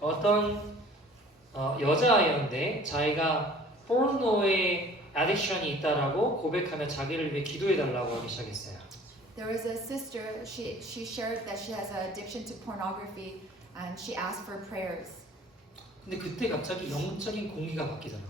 어떤 여자아이였는데 자기가 포르노에 adiction이 있다라고 고백하며 자기를 위해 기도해달라고 하기 시작했어요. There was a sister. She shared that she has an addiction to pornography, and she asked for prayers. 근데 그때 갑자기 영적인 공기가 바뀌더라고요.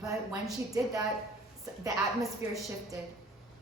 But when she did that, the atmosphere shifted.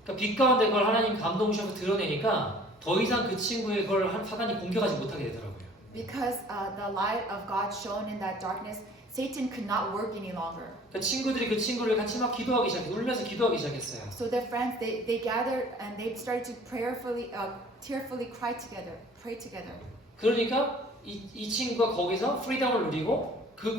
그러니까 빛 가운데 그걸 하나님 감동 주셔서 드러내니까 더 이상 그 친구의 걸 사단이 공격하지 못하게 되더라고요. Because the light of God shone in that darkness, Satan could not work any longer. 그 친구들이 그 친구를 같이 막 기도하기 시작해 울면서 기도하기 시작했어요. So their friends they gathered and they started to tearfully cry together, pray together. 그러니까 이 친구가 거기서 프리덤을 누리고 그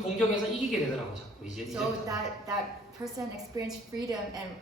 공격에서 이기게 되더라고요. 자꾸 이제. So that person experienced freedom and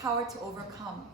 power to overcome.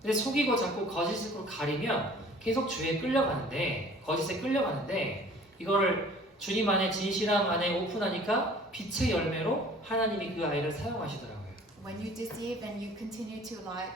근데 속이고 자꾸 거짓으로 가리면 계속 죄에 끌려가는데 거짓에 끌려가는데 이거를 주님 안에 진실함 안에 오픈하니까 빛의 열매로 하나님이 그 아이를 사용하시더라고요. When you deceive and you continue to lie,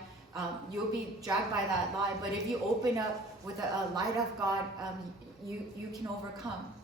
you'll be dragged by that lie. But if you open up with the light of God, you can overcome.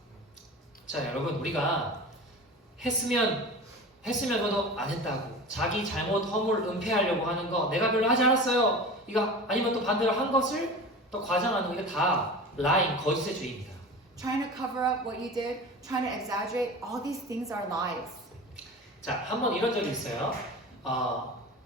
자, 여러분 우리가 했으면서도 안 했다고 자기 잘못 허물 은폐하려고 하는 거 내가 별로 하지 않았어요. 이거 아니면 또 반대로 한 것을 또 과장하는 거 이거 다 lying 거짓의 죄입니다. Trying to cover up what you did, trying to exaggerate, all these things are lies. 자, 한번 이런 적이 있어요.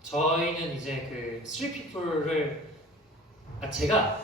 저희는 이제 그 스트리트 피플을 제가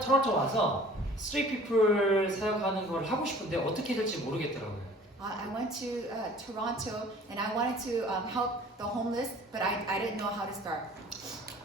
토론토 와서 스트레이트 피플 사역하는 걸 하고 싶은데 어떻게 해야 될지 모르겠더라고요. I went to Toronto and I wanted to help the homeless, but I didn't know how to start.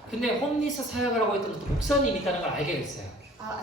근데 홈리스 사역을 하고 있던 어떤 목사님이 있다는 걸 알게 됐어요.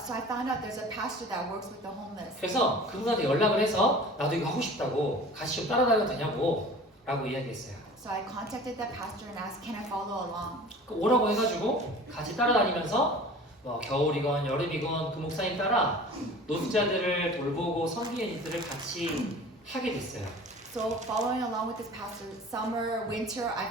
So I found out there's a pastor that works with the homeless. 그래서 그분한테 연락을 해서 나도 이거 하고 싶다고 같이 좀 따라다녀도 되냐고 라고 이야기했어요. So I contacted the pastor and asked, can I follow along? 그 오라고 해가지고 같이 따라다니면서 뭐 겨울이건 여름이건 그 목사님 따라 노숙자들을 돌보고 섬기는 일들을 같이 하게 됐어요. So following along with this pastor, summer, winter, I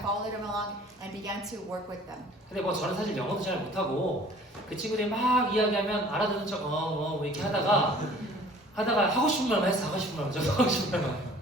followed him along and began to work with them. 근데 뭐 저는 사실 영어도 잘 못하고 그 친구들이 막 이야기하면 알아듣는 척 이렇게 하다가 하고 싶은 말만 했어. 하고 싶은 말만 저 하고 싶은 말만.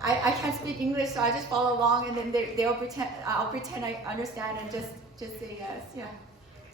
I can't speak English, so I just follow along and then they'll pretend I'll pretend I understand and just say yes. Yeah.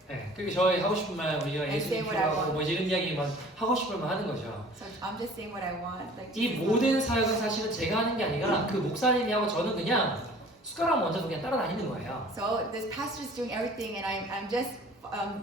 네, 그게 저희 하고 싶은 말 우리가 I 예수 say what I 믿고 뭐 이런 이야기만 하고 싶은 말 하는 거죠. So I'm just saying what I want. Like 이 모든 사역은 사실은 제가 하는 게 아니라 그 목사님이 하고 저는 그냥 숟가락 얹어서 그냥 따라다니는 거예요. So this pastor is doing everything and I'm just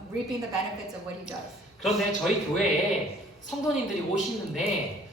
reaping the benefits of what he does. 그런데 저희 교회에 성도님들이 오시는데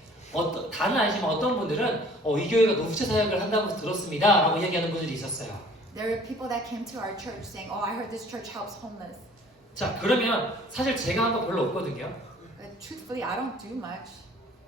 다는 아니지만 어떤 분들은 이 교회가 노숙자 사역을 한다고 들었습니다 라고 이야기하는 분들이 있었어요. There are people that came to our church saying, "Oh, I heard this church helps homeless." 자 그러면 사실 제가 한 거 별로 없거든요. But truthfully, I don't do much.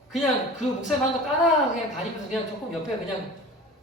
그냥 그 목사님 하는 거 따라 그냥 다니면서 그냥 조금 옆에 그냥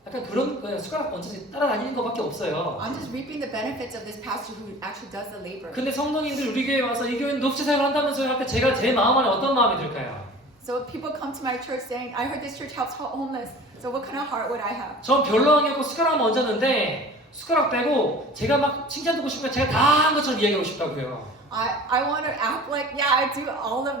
약간 그냥 숟가락 얹혀서 따라다니는 것밖에 없어요. I'm just reaping the benefits of this pastor who actually does the labor. 근데 성도님들 우리 교회에 와서 이 교회는 노숙자 사역을 한다면서요 할 때 제가 제 마음 안에 어떤 마음이 들까요? So people come to my church saying, "I heard this church helps homeless." So what kind of heart would I have? 전 별로 안 했고 숟가락만 얹었는데 숟가락 빼고 제가 막 칭찬 듣고 싶으면 제가 다 한 것처럼 이야기하고 싶다고요. I want to act like, yeah, I do all of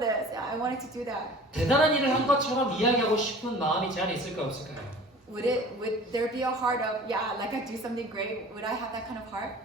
this. Yeah, I wanted to do that. 대단한 일을 한 것처럼 이야기하고 싶은 마음이 제 안에 있을까요 없을까요? Would there be a heart of, yeah, like I do something great? Would I have that kind of heart?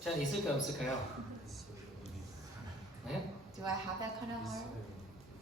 제 안에 있을까요 없을까요? 네? Do I have that kind of heart?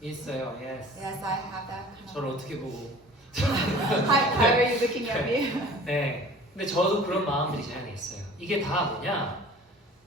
있어요. Yes. Yes, I have that kind of. 저를 어떻게 보고? How are you looking at me? 네. 근데 저도 그런 마음들이 제 안에 있어요. 이게 다 뭐냐?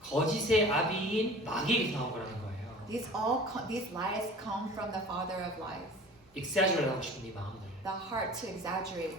거짓의 아비인 마귀에게서 나온 거라는 거예요. These lies come from the father of lies. exaggerate 하고 싶은 이 마음들. The heart to exaggerate.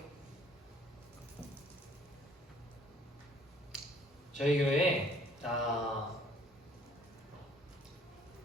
저희 교회에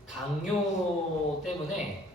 당뇨 때문에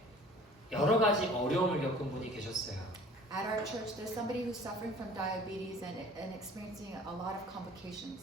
여러 가지 어려움을 겪은 분이 계셨어요. At our church, there's somebody who's suffering from diabetes and experiencing a lot of complications.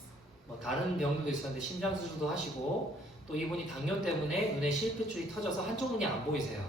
뭐 다른 병들도 있었는데 심장 수술도 하시고 또 이분이 당뇨 때문에 눈에 실핏줄이 터져서 한쪽 눈이 안 보이세요.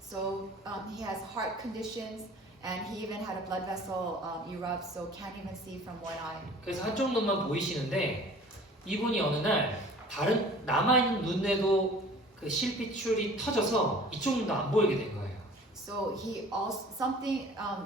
So he has heart conditions and he even had a blood vessel erupt, so can't even see from one eye. 그래서 한쪽 눈만 보이시는데 이분이 어느 날 다른 남아있는 눈에도 그 실핏줄이 터져서 이쪽 눈도 안 보이게 된 거예요. So he also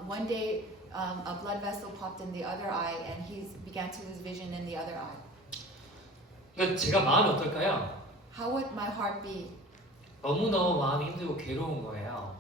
one day a blood vessel popped in the other eye and he began to lose vision in the other eye. 그러니까 제가 마음이 어떨까요? How would my heart be? 너무너무 마음이 힘들고 괴로운 거예요.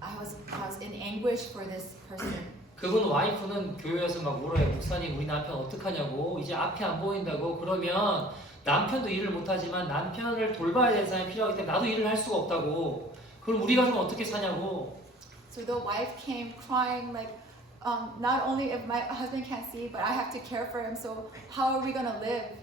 I was in anguish for this person. 그분 와이프는 교회에서 막 울어요. 목사님 우리 남편 어떡하냐고 이제 앞이 안 보인다고. 그러면 남편도 일을 못하지만 남편을 돌봐야 되는 사람이 필요하기 때문에 나도 일을 할 수가 없다고. 그럼 우리 가족은 어떻게 사냐고. So the wife came crying like, not only if my husband can't see, but I have to care for him. So how are we gonna live?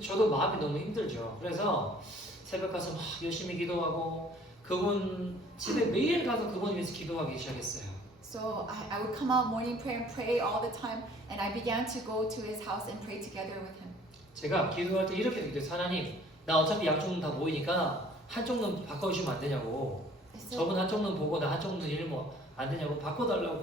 저도 마음이 너무 힘들죠. 그래서 새벽 가서 막 열심히 기도하고 그분 집에 매일 가서 그분 위해서 기도하기 시작했어요. So I would come out morning prayer and pray all the time, and I began to go to his house and pray together with him. 제가 기도할 때 이렇게 기도해요. 하나님, 나 어차피 양쪽 눈 다 보이니까 한쪽 눈 바꿔주시면 안 되냐고. 저분 한쪽 눈 보고 나 한쪽 눈 일 뭐 안 되냐고 바꿔달라고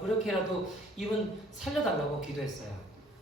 그렇게라도 이분 살려달라고 기도했어요.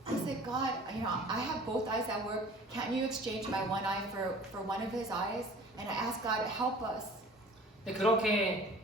I said, God, I have both eyes that work. Can't you exchange my one eye for one of his eyes? And I asked God, help us. 근데 그렇게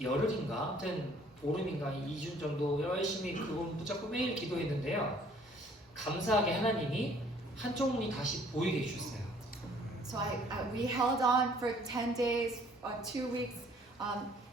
열흘인가, 아무튼 보름인가 2주 정도 열심히 그분 붙잡고 매일 기도했는데요. 감사하게 하나님이 한쪽 눈이 다시 보이게 해주셨어요. So we held on for 10 days, 2 weeks.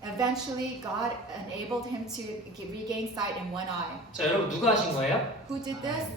Eventually, God enabled him to regain sight in one eye. 자, 여러분 누가 하신 거예요? Who did this?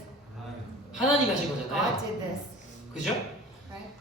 하나님이 하신 God 거잖아요. did this, 그죠? right?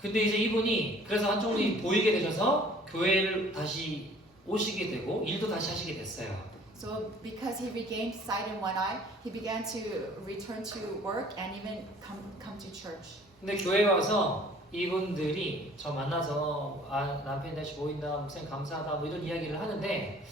근데 이제 이분이 그래서 한쪽이 보이게 되셔서 교회를 다시 오시게 되고 일도 다시 하시게 됐어요. So because he regained sight in one eye, he began to return to work and even come to church. 근데 교회에 와서 이분들이 저 만나서 남편이 다시 보인다, 목사님 감사하다 뭐 이런 이야기를 하는데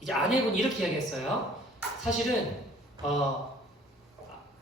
이제 아내분이 이렇게 이야기했어요. 사실은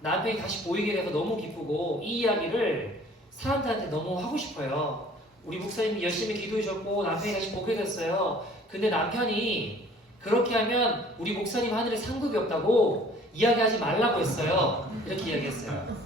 남편이 다시 보이게 돼서 너무 기쁘고 이 이야기를 사람들한테 너무 하고 싶어요. 우리 목사님이 열심히 기도해 줬고 남편이 다시 보게 됐어요. 근데 남편이 그렇게 하면 우리 목사님 하늘에 상급이 없다고 이야기하지 말라고 했어요. 이렇게 이야기했어요.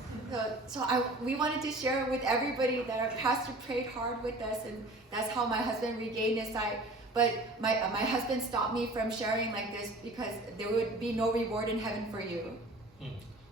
We wanted to share with everybody that our pastor prayed hard with us, and that's how my husband regained his sight. But my husband stopped me from sharing like this because there would be no reward in heaven for you.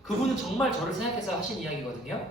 그분은 정말 저를 생각해서 하신 이야기거든요.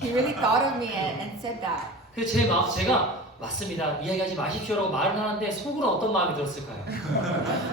He really thought of me and said that. 그래서 제가 맞습니다. 이야기하지 마십시오라고 말을 하는데 속으로 어떤 마음이 들었을까요?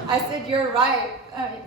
I said, "You're right.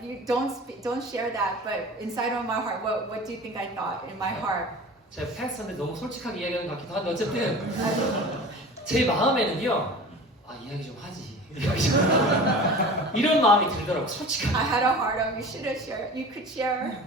You don't share that." But inside of my heart, what do you think I thought in my heart? 제가 패스한테 너무 솔직하게 이야기하는 것 같기도 한데 어쨌든 제 마음에는요. 이야기 좀 하지. 이런 마음이 들더라고. 솔직하게. I had a heart of you should have shared. You could share.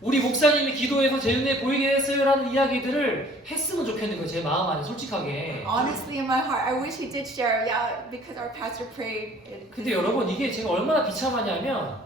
우리 목사님이 기도해서 제 눈에 보이게 했어요라는 이야기들을 했으면 좋겠는 거예요. 제 마음 안에 솔직하게. Honestly, in my heart, I wish he did share. Yeah, because our pastor prayed. 근데 여러분 이게 제가 얼마나 비참하냐면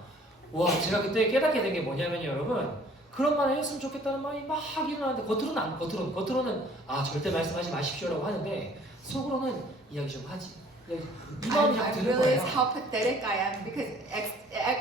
와 제가 그때 깨닫게 된 게 뭐냐면요 여러분 그런 말을 했으면 좋겠다는 마음이 막 일어나는데 겉으로는 절대 말씀하지 마십시오라고 하는데 속으로는 이야기 좀 하지. 이 마음이 I 좀 드는 realized 거예요. how pathetic I am because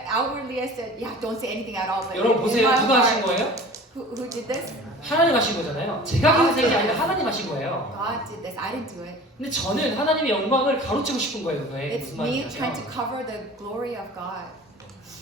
outwardly I said, yeah, don't say anything at all. But 여러분 in 보세요. my 누가 하신 heart, 거예요? who did this? 하나님 하신 거잖아요. 제가 하는 게 아니라 하나님 하신 거예요. God did this. I didn't do it. 근데 저는 하나님의 영광을 가로채고 싶은 거예요. 그거에 It's 무슨 me trying to 말이냐면 cover the glory of God.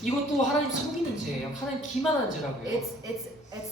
이것도 하나님 속이는 죄예요. 하나님 기만하는 죄라고요. It's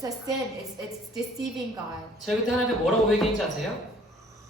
a sin. It's deceiving God. 제가 그때 하나님께 뭐라고 회개했는지 아세요?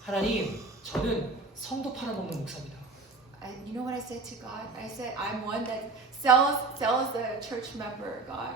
하나님, 저는 성도 팔아먹는 목사입니다. You know what I said to God? I said, I'm one that sells the church member, God.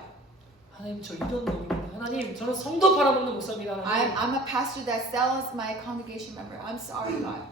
하나님, 저 이런 놈입니다. 하나님, 저는 성도 팔아먹는 목사입니다. 하나님. I'm a pastor that sells my congregation member. I'm sorry, God.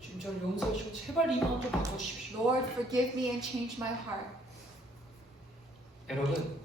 주님 저를 용서해 주시고 제발 이 마음 좀 바꿔주십시오. Lord, forgive me and change my heart. 여러분,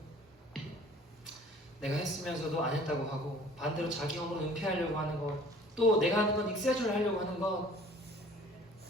내가 했으면서도 안 했다고 하고 반대로 자기 힘으로 은폐하려고 하는 것, 또 내가 하는 건 익세주를 하려고 하는 것,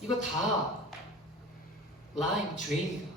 이거 다 lying, 죄입니다.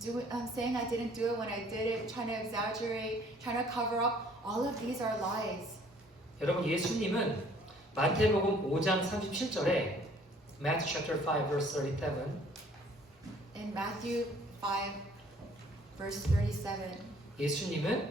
Saying I didn't do it when I did it, trying to exaggerate, trying to cover up, all of these are lies. 여러분, 예수님은 마태복음 5장 37절에 Matthew chapter 5 verse 37 In Matthew 5, verse 37, 예수님은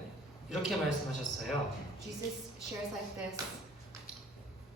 이렇게 말씀하셨어요. Jesus shares like this.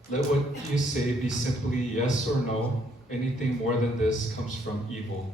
Let what you say be simply yes or no. Anything more than this comes from evil.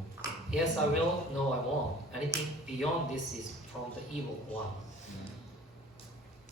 Yes, I will. No, I won't. Anything beyond this is from the evil one.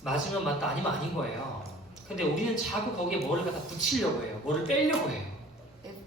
맞으면 맞다, 아니면 아닌 거예요. 근데 우리는 자꾸 거기에 뭐를 갖다 붙이려고 해요. 뭐를 빼려고 해요.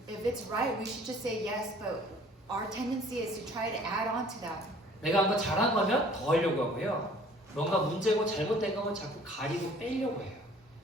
If it's right, we should just say yes, but our tendency is to try to add on to that. 내가 한번 잘한 거면 더 하려고 하고요. 뭔가 문제고 잘못된 거면 자꾸 가리고 빼려고 해요.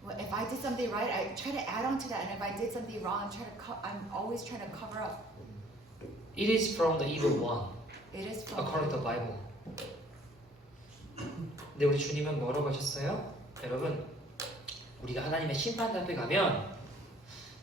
Well, if I did something right, I try to add on to that, and if I did something wrong, I'm always trying to cover up. It is from the evil one, It is from according to the Bible. 근데 우리 주님은 뭐라고 하셨어요? 여러분, 우리가 하나님의 심판 앞에 가면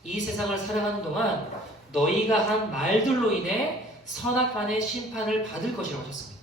이 세상을 살아가는 동안 너희가 한 말들로 인해 선악간의 심판을 받을 것이라고 하셨습니다.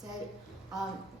said,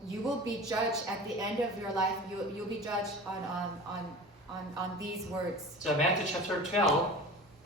you will be judged at the end of your life. You'll be judged on these words. 자, Matthew chapter 12,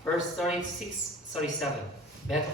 verse 36, 37.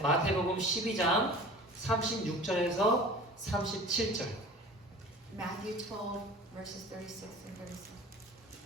마태복음 12장 36절에서 37절. Matthew 12, verses 36 and 37.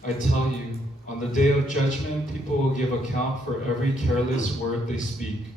I tell you, on the day of judgment, people will give account for every careless word they speak.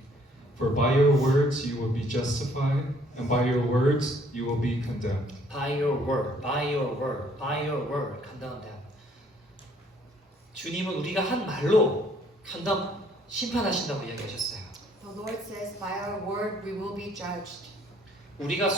For by your words you will be justified, and by your words you will be condemned. By your word, by your word, by your word. condemn them. 주님은 우리가 한 말로 condemn, 심판하신다고 이야기하셨어요. The Lord says, by our word we will be judged. 우리가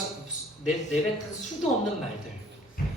내뱉은 수도 없는 말들.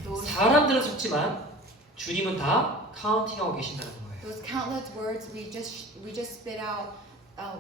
Those, 사람들은 속지만 주님은 다 카운팅하고 계신다는 거예요. Those countless words we just spit out,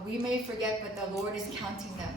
we may forget, but the Lord is counting them.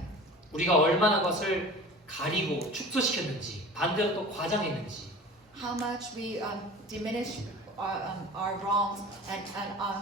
우리가 얼마나 것을 가리고 축소시켰는지, 반대로 또 과장했는지, How much we diminish our wrongs, and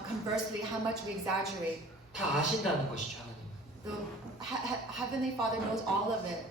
conversely, how much we exaggerate. 다 아신다는 것이죠, 하나님. The Heavenly Father knows all of it.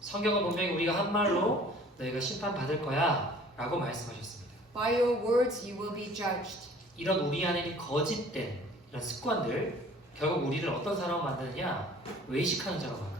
성경은 분명히 우리가 한 말로 너희가 심판받을 거야 라고 말씀하셨습니다. By your words you will be judged. 이런 우리 안에 거짓된 이런 습관들 결국 우리를 어떤 사람으로 만드느냐? 외식하는 자로 만듭니다.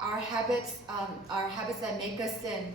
Our habits that make us sin.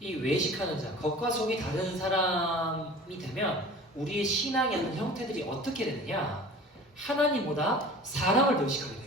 이 외식하는 자, 겉과 속이 다른 사람이 되면 우리의 신앙의 어떤 형태들이 어떻게 되느냐? 하나님보다 사람을 더 의식하게 돼요.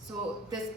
So this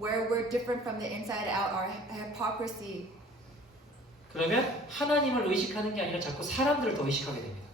where we're different from the inside out, our hypocrisy. 그러면 하나님을 의식하는 게 아니라 자꾸 사람들을 더 의식하게 됩니다.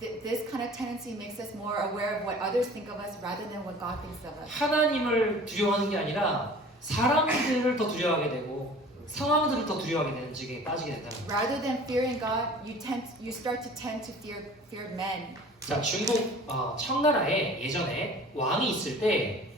This kind of tendency makes us more aware of what others think of us rather than what God thinks of us. 하나님을 두려워하는 게 아니라 사람들을 더 두려워하게 되고 상황들을 더 두려워하게 되는 지경에 빠지게 된다는 거예요. Rather than fearing God, you start to tend to fear men. 자, 중국 청나라에 예전에 왕이 있을 때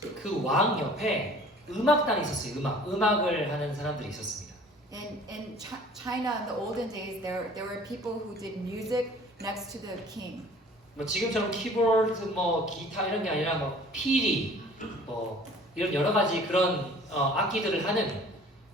그 왕 옆에 음악단이 있었어요. 음악을 하는 사람들이 있었습니다. In China in the olden days, there were people who did music next to the king. 뭐 지금처럼 키보드, 뭐 기타 이런 게 아니라 뭐 피리, 뭐 이런 여러 가지 그런 악기들을 하는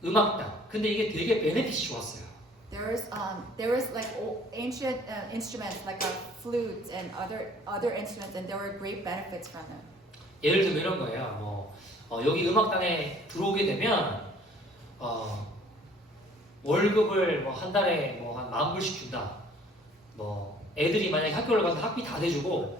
음악단. 근데 이게 되게 베네핏이 좋았어요. There was like ancient instruments like a flute and other instruments, and there were great benefits from them. 예를 들면 이런 거예요. 여기 음악단에 들어오게 되면 월급을 뭐 한 달에 뭐 한 10,000불씩 준다. 뭐 애들이 만약에 학교를 가서 학비 다 대주고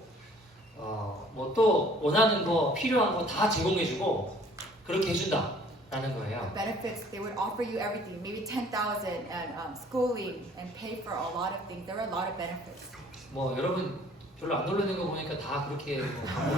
뭐 또 원하는 거 필요한 거 다 제공해주고 그렇게 해준다라는 거예요. Benefits, they would offer you everything, maybe 10,000 and schooling and pay for a lot of things. There were a lot of benefits. 뭐 여러분 별로 안 놀라는 거 보니까 다 그렇게 뭐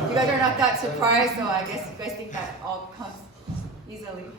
You guys are not that surprised, so I guess you guys think that all comes easily.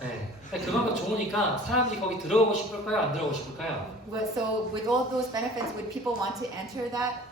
네. 그만큼 좋으니까 사람들이 거기 들어가고 싶을까요? 안 들어가고 싶을까요? So with all those benefits, would people want to enter that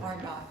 or not?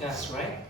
That's right.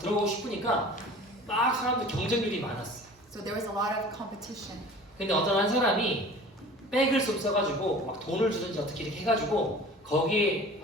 들어가고 싶으니까 막 사람들 경쟁률이 많았어. So there was a lot of competition. 근데 어떤 한 사람이 백을 써가지고 막 돈을 주든지 어떻게 이렇게 해가지고 거기에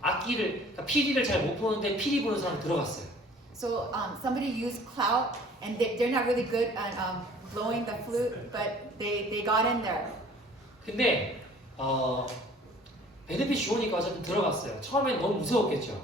악기를 그러니까 피리를 잘 못 부는데 피리 부는 사람 들어갔어요. So somebody used clout, and they're not really good at blowing the flute, but they got in there. 근데 베네핏이 좋으니까 어쨌든 들어갔어요. 처음엔 너무 무서웠겠죠.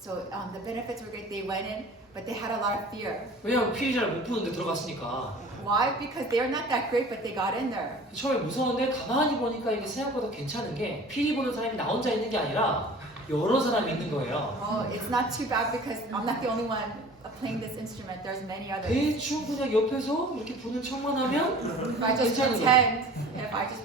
So the benefits were great. They went in, but they had a lot of fear. 왜냐면 피리 잘 못 부는데 들어갔으니까. Why? Because they're not that great, but they got in there. 처음에 무서웠는데 가만히 보니까 이게 생각보다 괜찮은 게 피리 부는 사람이 나 혼자 있는 게 아니라 여러 사람이 있는 거예요. Well, it's not too bad because I'm not the only one playing this instrument. There's many others. 대충 그냥 옆에서 이렇게 부는 척만 하면 If I just 괜찮은 거예요.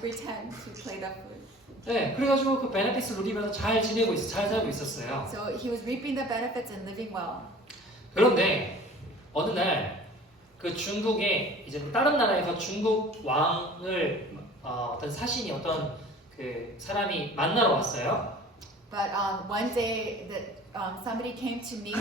pretend to play the flute. 네, 그래가지고 그 베네핏을 누리면서 잘 지내고 잘 살고 있었어요. So he was reaping the benefits and living well. 그런데 어느 날 그 중국의 이제 다른 나라에서 중국 왕을 어떤 사신이 어떤 그 사람이 만나러 왔어요. But one day, somebody came to meet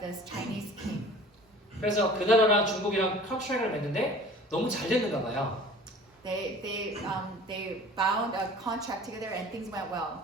this Chinese king. 그래서 그 나라랑 중국이랑 컨트랙을 맺는데 너무 잘 됐는가 봐요. They bound a contract together and things went well.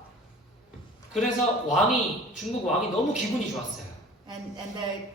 그래서 중국 왕이 너무 기분이 좋았어요. And the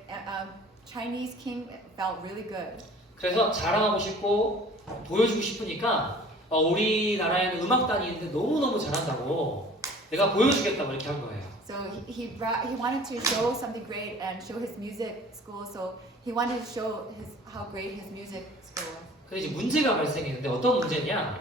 Chinese king felt really good. 그래서 자랑하고 싶고 보여주고 싶으니까 우리나라에는 음악단이 있는데 너무너무 잘한다고 내가 보여주겠다고 이렇게 한 거예요. So he wanted to show something great and show his music school. So he wanted to show how great his music school was. 근데 이제 문제가 발생했는데 어떤 문제냐?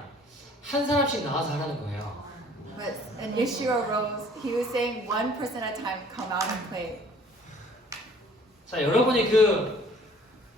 한 사람씩 나와서 하라는 거예요. But an issue arose. He was saying one person at a time come out and play. 자, 여러분이 그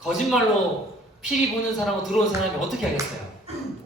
거짓말로 피리 부는 사람하고 들어온 사람이 어떻게 하겠어요?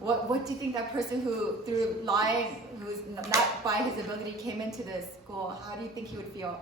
What do you think that person who through lying, who's not by his ability came into this school? How do you think he would feel?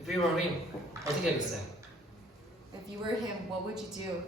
If you were him, 어떻게 하겠어요? If you were him, what would you do?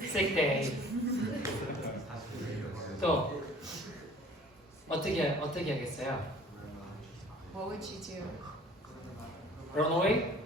Sick day. 또 어떻게 하겠어요? What would you do? Run away?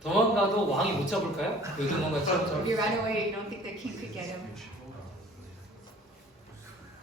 도망가도 왕이 못 잡을까요? 요동왕같이 If you ran away, you don't think the king could get him?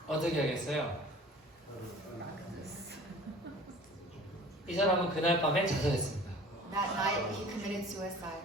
어떻게 하겠어요? 이 사람은 그날 밤에 자살했습니다. That night, he committed suicide.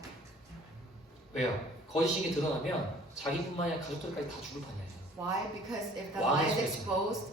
왜요? 거짓이 드러나면 자기뿐만 아니라 가족들까지 다 죽을 판이에요. Why? Because if the Why lie is is it? exposed,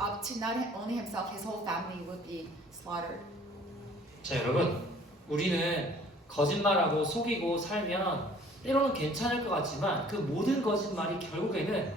up to not only himself, his whole family would be slaughtered. 자 여러분, 우리는 거짓말하고 속이고 살면 때로는 괜찮을 것 같지만 그 모든 거짓말이 결국에는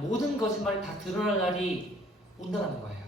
모든 거짓말이 다 드러날 날이 온다는 거예요.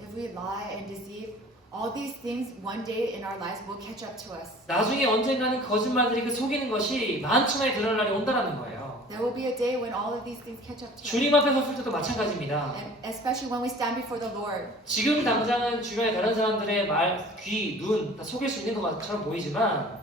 If we lie and deceive, all these things one day in our lives will catch up to us. 나중에 언젠가는 거짓말들이 그 속이는 것이 만천하에 드러날 날이 온다는 거예요. There will be a day when all of these things catch up to us. 주님 앞에 섰을 때도 마찬가지입니다. And especially when we stand before the Lord. 지금 당장은 주변에 다른 사람들의 말, 귀, 눈 다 속일 수 있는 것처럼 보이지만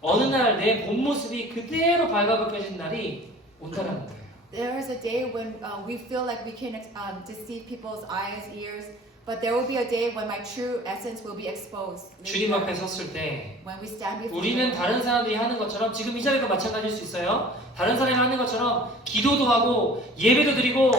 어느 날 내 본 모습이 그대로 발가벗겨진 날이 온다는 거예요. There is a day when we feel like we can deceive people's eyes, ears, but there will be a day when my true essence will be exposed. 주님 앞에 섰을 때 When we stand before 우리는 the Lord. 다른 사람들이 하는 것처럼 지금 이 자리도 마찬가지일 수 있어요. 다른 사람이 하는 것처럼 기도도 하고 예배도 드리고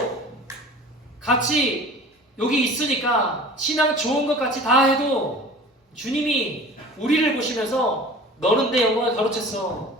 같이 여기 있으니까 신앙 좋은 것 같이 다 해도 주님이 우리를 보시면서 너는 내 영광을 가로챘어.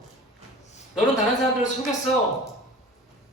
너는 다른 사람들을 속였어.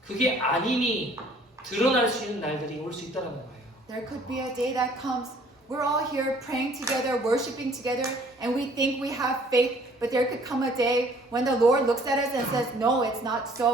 그게 아님이 드러날 수 있는 날들이 올 수 있다는 거예요. There could be a day that comes. We're all here praying together, worshiping together, and we think we have faith, but there could come a day when the Lord looks at us and says, no, it's not so.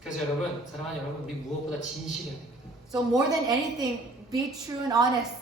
그래서 여러분, 사랑하는 여러분, 우리 무엇보다 진실해야 됩니다. So more than anything, be true and honest.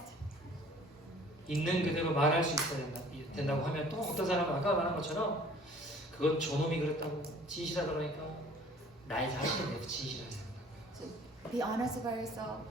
있는 그대로 말할 수 있어야 된다고 하면 또 어떤 사람은 아까 말한 것처럼 그건 저놈이 그랬다고 진실하다 그러니까 나의 자신에 대해서 진실하게 생각하고요. So be honest about yourself.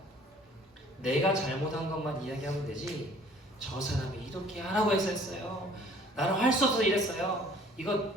내가 잘못한 것만 이야기하면 되지 저 사람이 이렇게 하라고 해서 했어요. 나는 할 수 없어서 이랬어요. 이거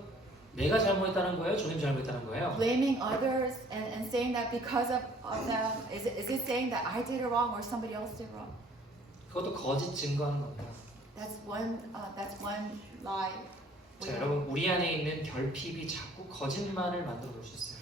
내가 잘못했다는 거예요? 주님 잘못했다는 거예요? Blaming others and saying that because of them, is it saying that I did it wrong or somebody else did wrong? 그것도 거짓 증거하는 겁니다. That's one lie. 자 여러분, 우리 안에 있는 결핍이 자꾸 거짓말을 만들어 놓을 수 있어요.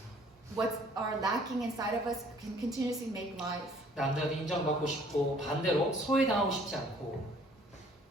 What are lacking inside of us can continuously make lies. 남들한테 인정받고 싶고 반대로 소외당하고 싶지 않고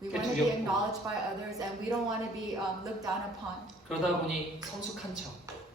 We want to be acknowledged by others, and we don't want to be looked down upon. 그러다 보니 성숙한 척,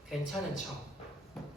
괜찮은 척.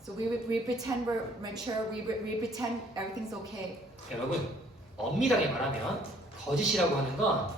So we pretend we're mature. We pretend everything's okay. 여러분, 엄밀하게 말하면 거짓이라고 하는 건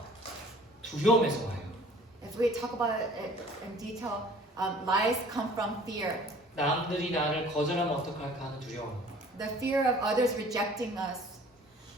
두려움에서 와요. If we talk about it in detail, lies come from fear. 남들이 나를 거절하면 어떡할까 하는 두려움. The fear of others rejecting us.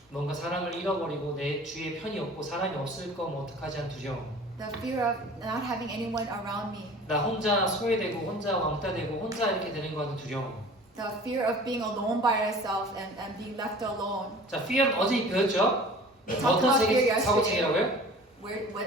뭔가 사람을 잃어버리고 내 주위에 편이 없고 사람이 없을 거면 어떡하지 하는 두려움. The fear of not having anyone around me. 나 혼자 소외되고 혼자 왕따되고 혼자 이렇게 되는 거 하는 두려움. The fear of being alone by yourself and being left alone. 자, fear는 어제 배웠죠? We talked 어떤 about fear 세계 사고 yesterday. 체계라고요?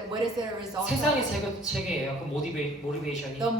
What is it a result 세상의 of? 체계예요. 그 모티베이션이. The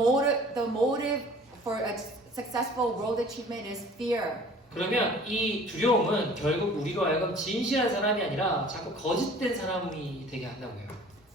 motive for a successful world achievement is fear. 그러면 이 두려움은 결국 우리로 하여금 진실한 사람이 아니라 자꾸 거짓된 사람이 되게 한다고요.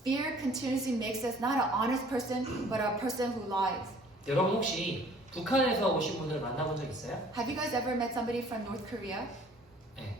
Fear continuously makes us not an honest person, but a person who lies. 여러분 혹시 북한에서 오신 분들 만나본 적 있어요? Have you guys ever met somebody from North Korea? 네.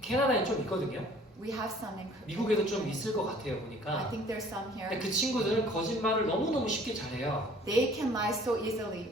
캐나다에 좀 있거든요. We have some in Korea. 미국에도 좀 있을 것 같아요 I 보니까. think there's some here. 근데 그 친구들은 거짓말을 너무너무 쉽게 잘해요. They can lie so easily.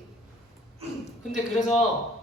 근데 그래서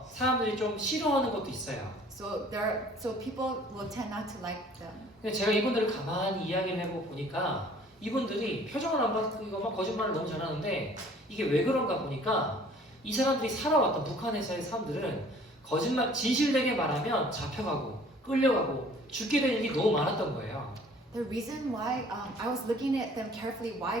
사람들이 좀 싫어하는 것도 있어요. So people will tend not to like them. 근데 제가 이분들을 가만히 이야기를 해보고 보니까 이분들이 표정을 안 바꾸고 막 거짓말을 너무 잘하는데 이게 왜 그런가 보니까 이 사람들이 살아왔던 북한에서의 사람들은 거짓말 진실되게 말하면 잡혀가고 끌려가고 죽게 될 일이 너무 많았던 거예요. The reason why I was looking at them carefully, why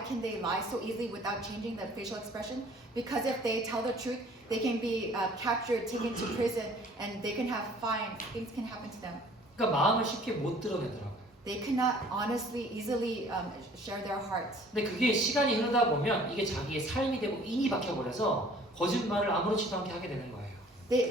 can they lie so easily without changing their facial expression? Because if they tell the truth, they can be captured, taken to prison, and they can have fines. Things can happen to them. 그러니까 마음을 쉽게 못 드러내더라고요. They cannot honestly, easily share their hearts. 근데 그게 시간이 흐르다 보면 이게 자기의 삶이 되고 인이 박혀버려서 거짓말을 아무렇지도 않게 하게 되는 거예요.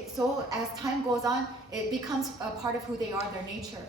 So as time goes on, it becomes a part of who they are, their nature.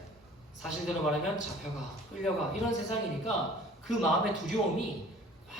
사실대로 말하면 잡혀가, 끌려가 이런 세상이니까 그 마음의 두려움이 막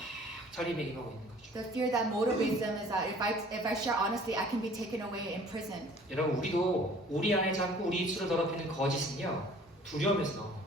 자리매김하고 있는 거죠. The fear that motivates them is that if I share honestly, I can be taken away in prison. 여러분 우리도 우리 안에 자꾸 우리 입술을 더럽히는 거짓은요 두려움에서 나옵니다.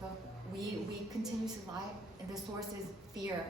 But we continuously lie, and the source is fear.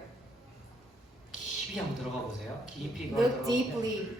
깊이 한번 들어가 보세요. 깊이 Look 들어가 deeply.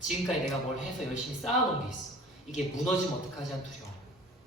지금까지 내가 뭘 해서 열심히 쌓아놓은 게 있어. 이게 무너지면 어떡하지 하는 두려움.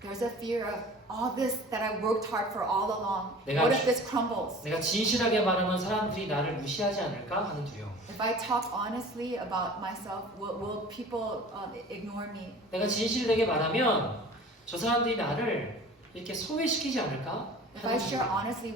There's a fear of all this that I worked hard for all along. 내가 What if this crumbles? 내가 진실하게 말하면 사람들이 나를 무시하지 않을까 하는 두려움. If I talk honestly about myself, will people ignore me? 내가 진실되게 말하면 저 사람들이 나를 이렇게 소외시키지 않을까 If I 하는 share 두려움. honestly,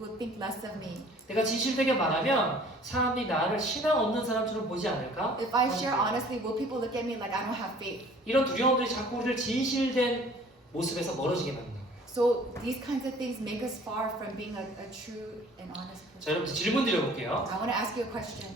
will think less of me? 내가 진실되게 말하면 사람들이 나를 신앙 없는 사람처럼 보지 않을까? If I 하는 share 두려움. honestly, will people look at me like I don't have faith? 이런 두려움들이 자꾸 우리를 진실된 모습에서 멀어지게 만든다고요. So these kinds of things make us far from being a true and honest person. 자, 여러분 질문 드려볼게요. I want to ask you a question.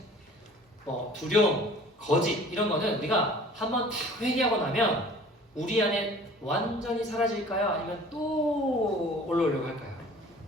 두려움, 거짓 이런 거는 우리가 한번 탁 회개하고 나면 우리 안에 완전히 사라질까요? 아니면 또 올라오려고 할까요?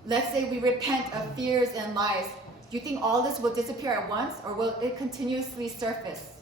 Let's say we repent of fears and lies. Do you think all this will disappear at once, or will it continuously surface?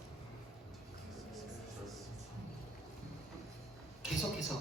계속해서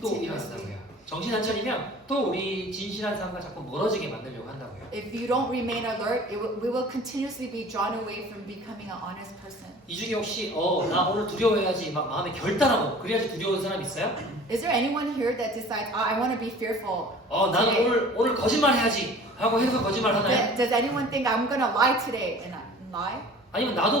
또 Continuously. 일어난다고요. 정신 안 차리면 또 우리 진실한 삶과 자꾸 멀어지게 만들려고 한다고요. If you don't remain alert, we will continuously be drawn away from becoming an honest person. 이 중에 혹시 나 오늘 두려워해야지 막 마음에 결단하고 그래야지 두려운 사람 있어요? Is there anyone here that decides, I want to be fearful? 나는 today? 오늘 거짓말 해야지 하고 해서 거짓말 하나요? Does anyone think I'm gonna lie today and lie? 아니면 나도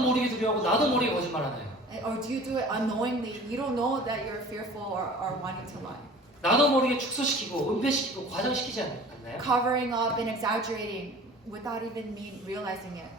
모르게 두려워하고 나도 모르게 거짓말 하나요? Or do you do it unknowingly? You don't know that you're fearful or wanting to lie. 나도 모르게 축소시키고 은폐시키고 과장시키지 않나요? Covering up and exaggerating without even me realizing it.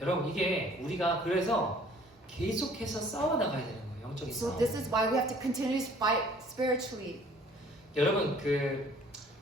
여러분 이게 우리가 그래서 계속해서 싸워나가야 되는 거예요. 영적인 So 싸움. this is why we have to continuously fight spiritually. 여러분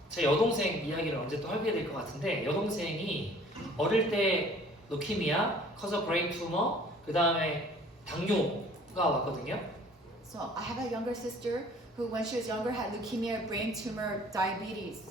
제 여동생 이야기를 언제 또 하게 될 것 같은데 여동생이 어릴 때 루키미아, 커서 브레인 튜머, 그 다음에 당뇨가 왔거든요. So I have a younger sister who, when she was younger, had leukemia, brain tumor, diabetes.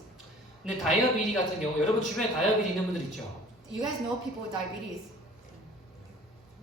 근데 다이어비리 같은 경우 여러분 주변에 다이어비리 있는 분들 있죠? You guys know people with diabetes.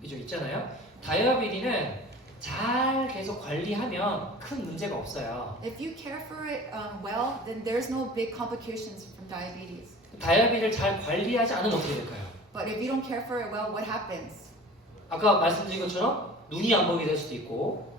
그죠? 있잖아요. 다이어비리는 잘 계속 관리하면 큰 문제가 없어요. If you care for it well, then there's no big complications from diabetes. 다이어비리를 잘 관리하지 않으면 어떻게 될까요? But if you don't care for it well, what happens? 아까 말씀드린 것처럼 눈이 안 보이게 될 수도 있고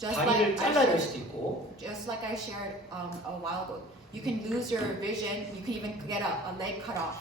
다리를 잘라야 될 수도 있고 Just like I shared a while ago, you can lose your vision. You can even get a leg cut off,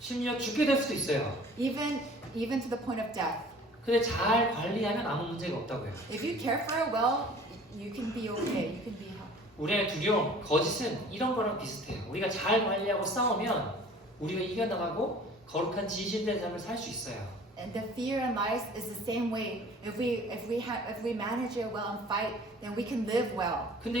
심지어 죽게 될 수도 있어요. even to the point of death. 근데 잘 관리하면 아무 문제가 없다고요. If you care for it well, you can be okay. You can be healthy. 우리의 두려움, 거짓은 이런 거랑 비슷해요. 우리가 잘 관리하고 싸우면 우리가 이겨나가고 거룩한 진실된 삶을 살 수 있어요. And the fear and lies is the same way. If we manage it well and fight, then we can live well. 근데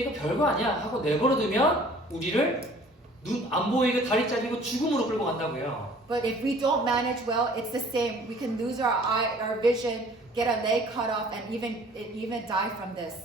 이거 별거 아니야 하고 내버려두면 우리를 눈 안 보이게 다리 잘리고 죽음으로 끌고 간다고요. But if we don't manage well, it's the same. We can lose our vision, get a leg cut off, and even die from this.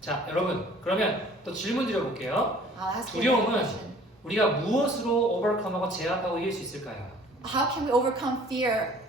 자, 여러분 그러면 또 질문 드려볼게요. I'll ask you a 두려움은 question. 우리가 무엇으로 오버컴하고 제압하고 이길 수 있을까요? How can we overcome fear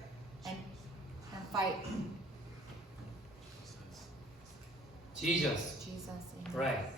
and fight? Jesus. Jesus. Amen. Right.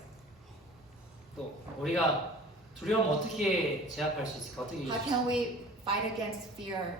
또 우리가 두려움 어떻게 제압할 수 있을까? 어떻게 이길 How 수 can 있을까? we fight against fear?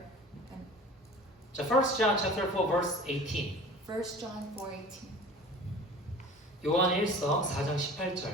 자, 1 John chapter 4 verse 18. 1 John 4:18. 요한 1서 4장 18절.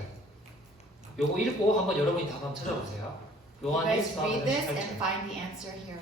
요거 읽고 한번 여러분이 답 한번 찾아보세요. You 요한 guys 1서 read this and 18절. find the answer here.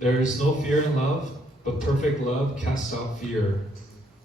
There is no fear in love, but perfect love casts out fear.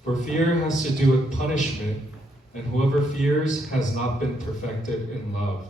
For fear has to do with punishment, and whoever fears has not been perfected in love.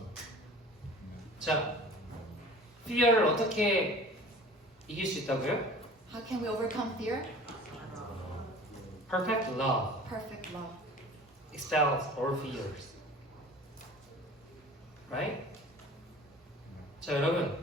자, fear를 어떻게 이길 수 있다고요? How can we overcome fear? Perfect love Perfect love. expels all fears. Right? 자, 여러분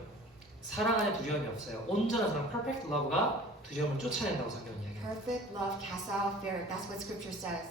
사랑 안에 두려움이 없어요. 온전한 사랑, perfect love가 두려움을 쫓아낸다고 성경은 이야기해요. Perfect love casts out fear. That's what Scripture says.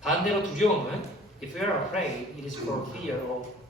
반대로 두려움은 if you are afraid, it is for fear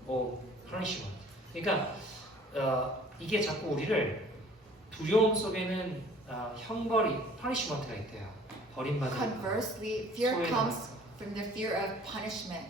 or punishment. 그러니까 이게 자꾸 우리를 두려움 속에는 형벌이 punishment가 있대요. 버림받는. Conversely, fear 소외당하는 comes 거. from the fear of punishment.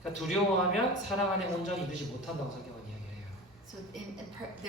그러니까 두려워하면 사랑 안에 온전히 이루지 못한다고 성경은 이야기를 해요. So in perfect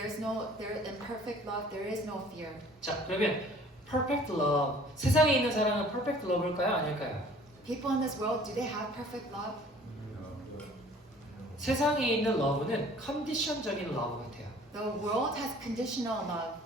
love, there is no fear. 자, 그러면 perfect love, 세상에 있는 사랑은 perfect love일까요? 아닐까요? People in this world, do they have perfect love? 세상에 있는 love는 컨디션적인 love 같아요. The world has conditional love.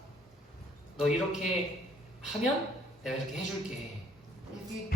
너 이렇게 하면 내가 이렇게 해줄게. If you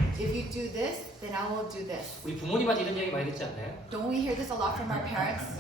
do this, then I will do this. 우리 부모님한테 이런 얘기 많이 듣지 않나요? Don't we hear this a lot from our parents?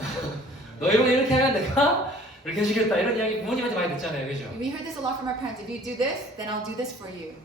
너 이렇게 하면 내가 이렇게 해주겠다 이런 이야기 부모님한테 많이 듣잖아요, 그죠? We hear this a lot from our parents. If you do this, then I'll do this for you.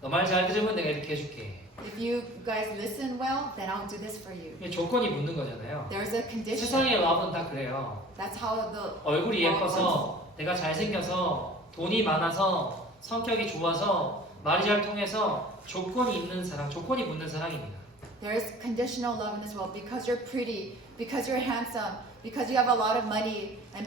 너 말 잘 들으면 내가 이렇게 해줄게. If you guys listen well, then I'll do this for you. 이게 조건이 붙는 거잖아요. There's a condition. 세상의 love는 다 그래요. That's how the 얼굴이 예뻐서, 내가 잘생겨서, 돈이 많아서, 성격이 좋아서, 말이 잘 통해서 조건이 있는 사랑, 조건이 붙는 사랑입니다. there's conditional love in this world because you're pretty, because you're handsome, because you have a lot of money, and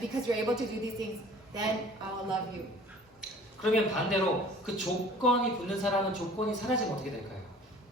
because you're able to do these things. Then I will love you. 그러면 반대로 그 조건이 붙는 사랑은 조건이 사라지면 어떻게 될까요?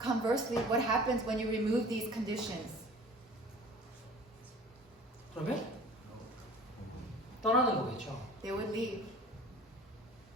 Conversely, what happens when you remove these conditions? 그러면 떠나는 거겠죠. They would leave.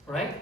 Right?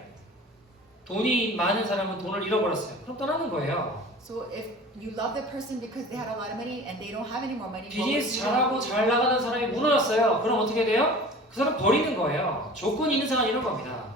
돈이 많은 사람은 돈을 잃어버렸어요. 그럼 떠나는 거예요. So if you love the person because they had a lot of money and they don't have any more money, what would 비즈니스 you 잘하고 do? 잘 나가는 사람이 무너졌어요. 그럼 어떻게 돼요? 그 사람 버리는 거예요. 조건이 있는 사람 이런 겁니다.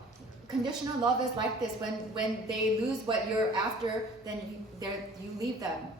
Conditional love is like this. When they lose what you're after, then you leave them.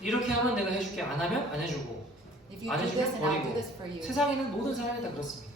이렇게 하면 내가 해줄게. 안 하면 안 해주고. If you 안 do this, 해주면 and I'll do 버리고. this for you. 세상에 있는 모든 사람이 다 그렇습니다.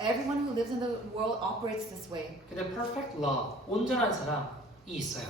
Everyone who lives in the world operates this way. 근데 perfect love, 온전한 사랑이 있어요.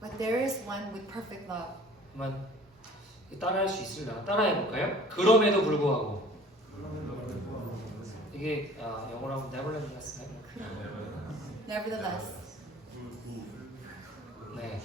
But there is one with perfect love. 한번 따라할 수 있으려나? 따라해 볼까요? 그럼에도 불구하고 이게 영어로 하면 nevertheless. Nevertheless, 네.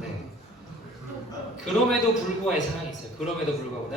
네. 그럼에도 불구하고의 사랑이 있어요. 그럼에도 불구하고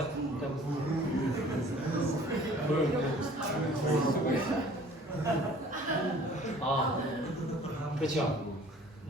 그렇죠.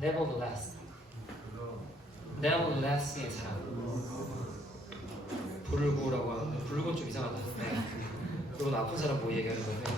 Nevertheless의 사랑. 불구라고 하는데 불구는 좀 이상하다. 네. 그건 아픈 사람 뭐 얘기하는 건데.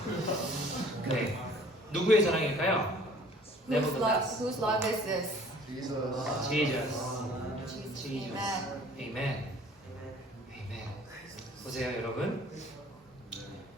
네. 누구의 사랑일까요? Nevertheless. whose love is this? Jesus. Jesus. Amen. Amen. Amen. 보세요, 여러분.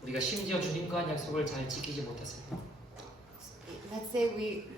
우리가 심지어 주님과 한 약속을 잘 지키지 못했어요. Let's say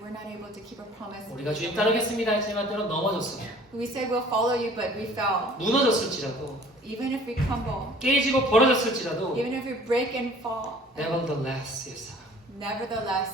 we're not able to keep a promise. 우리가 주님 따르겠습니다 했지만 때로 넘어졌어요. We said we'll follow you, but we fell. 무너졌을지라도, Even if we crumble, 깨지고 벌어졌을지라도, even if we break and fall, nevertheless의 사랑. nevertheless,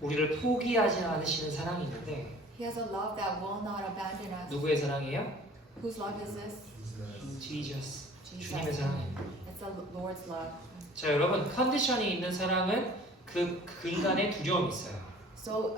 우리를 포기하지 않으시는 사랑이 있는데 He has a love that will not abandon us. 누구의 사랑이에요? Whose love is this? Jesus. Jesus. 주님의 사랑입니다. It's the Lord's love. 자, 여러분, 컨디션이 있는 사랑은 그 근간에 두려움이 있어요. So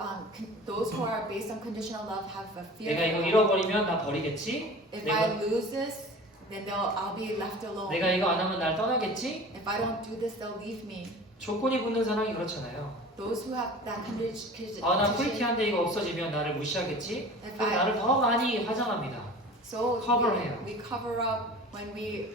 those who are based on conditional love have a fear. 내가 이거 잃어버리면 나 버리겠지? If I lose this, then I'll be left alone. 내가 이거 안 하면 날 떠나겠지? If I don't do this, they'll leave me. 조건이 붙는 사랑이 그렇잖아요. Those who have that condition. 아, 나 프리티한데 이거 없어지면 나를 무시하겠지? If 그래서 나를 더 많이 화장합니다. So cover해요. we cover up when we.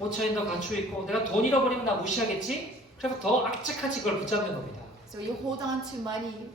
옷차림 더 갖추 있고 내가 돈 잃어버리면 나 무시하겠지? 그래서 더 악착같이 그걸 붙잡는 겁니다. So you hold on to money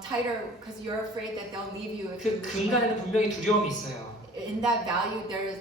tighter because you're afraid that they'll leave you. If 그 you lose money. 근간에는 분명히 두려움이 있어요. In that value, there is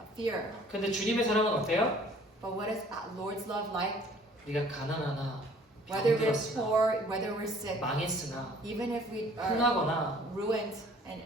a fear. 근데 주님의 사랑은 어때요? But what is Lord's love like? 네가 가난하나 Whether we're 병들었으나 poor, whether we're sick, 망했으나 even if we are 흥하거나 ruined, and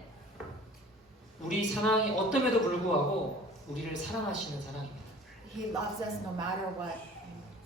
우리 사랑이 어떤에도 불구하고 우리를 사랑하시는 사랑입니다. He loves us no matter what.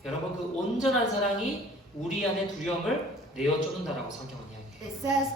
여러분 그 온전한 사랑이 우리 안에 두려움을 내어 쫓는다라고 성경은 이야기해요. It says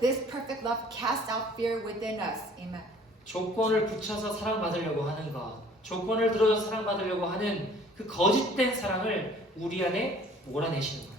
this perfect love casts out fear within us. Amen. 조건을 붙여서 사랑받으려고 하는 것, 조건을 들어서 사랑받으려고 하는 그 거짓된 사랑을 우리 안에 몰아내시는 거예요.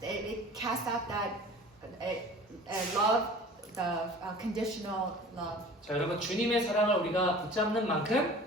That it casts out that love, the conditional love. 자, 여러분 주님의 사랑을 우리가 붙잡는 만큼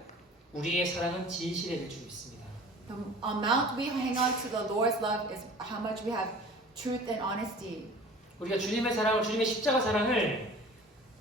우리의 사랑은 진실해질 줄 믿습니다. The amount we hang on to the Lord's love is how much we have truth and honesty. 우리가 주님의 사랑을, 주님의 십자가 사랑을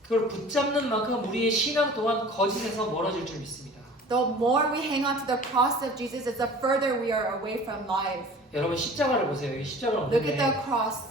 그걸 붙잡는 만큼 우리의 신앙 또한 거짓에서 멀어질 줄 믿습니다. The more we hang on to the cross of Jesus, the further we are away from lies. 여러분 십자가를 보세요. 여기 십자가를 Look at the 없는데 cross.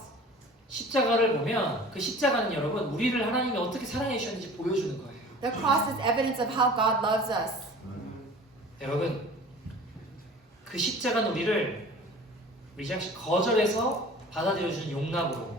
십자가를 보면 그 십자가는 여러분 우리를 하나님이 어떻게 사랑해 주셨는지 보여주는 거예요. The cross is evidence of how God loves us. 여러분 그 십자가는 우리를 거절해서 받아들여주는 용납으로,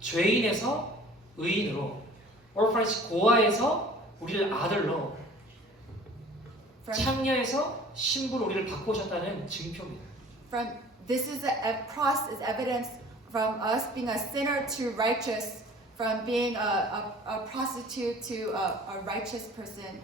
죄인에서 의인으로, orphanage 고아에서 우리를 아들로, 창녀에서 신부로 우리를 바꾸셨다는 증표입니다. This is a cross is evidence from us being a sinner to righteous, from being a prostitute to a righteous person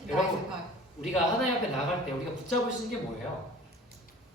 in the eyes of God. 우리가 하나님 앞에 나갈 때 우리가 붙잡을 수 있는 게 뭐예요?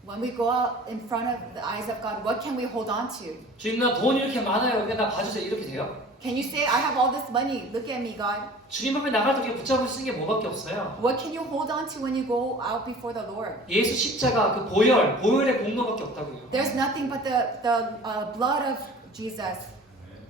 When we go out in front of the eyes of God, what can we hold on to? 주님 나 돈 이렇게 많아요. 그냥 나 봐주세요. 이렇게 돼요? Can you say, I have all this money, look at me, God? 주님 앞에 나갈 때 우리가 붙잡을 수 있는 게 뭐밖에 없어요. What can you hold on to when you go out before the Lord? 예수 십자가 그 보혈의 공로밖에 없다고요. There's nothing but the blood of Jesus,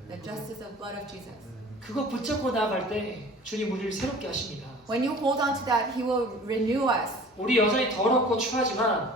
the justice of blood of Jesus. 그거 붙잡고 나아갈 때 주님 우리를 새롭게 하십니다. When you hold on to that, He will renew us. 우리 여전히 더럽고 추하지만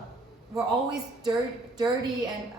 We're always dirty and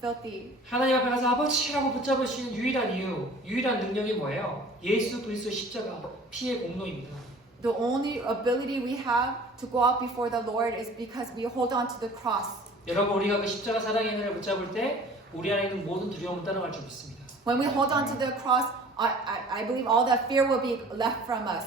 filthy. 하나님 앞에 가서 아버지라고 붙잡을 수 있는 유일한 이유, 유일한 능력이 뭐예요? 예수 그리스도의 십자가, 피의 공로입니다. The only ability we have to go out before the Lord is because we hold on to the cross. 여러분 우리가 그 십자가 사랑의 은혜를 붙잡을 때 우리 안에 있는 모든 두려움은 떠나갈 줄 믿습니다. When we hold on to the cross, I believe all that fear will be left from us.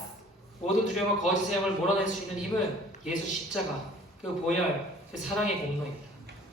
모든 두려움과 거짓의 영을 몰아낼 수 있는 힘은 예수 십자가, 그 보혈, 그 사랑의 공로입니다.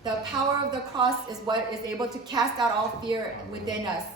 The power of the cross is what is able to cast out all fear within us.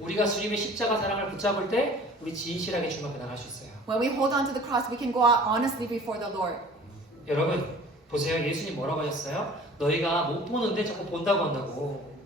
우리가 주님의 십자가 사랑을 붙잡을 때 우리 진실하게 주님 앞에 나갈 수 있어요. When we hold on to the cross, we can go out honestly before the Lord. 여러분 보세요. 예수님 뭐라고 하셨어요? 너희가 못 보는데 자꾸 본다고 한다고.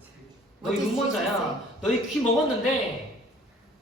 너희 What does 눈먼자야. 너희 귀 먹었는데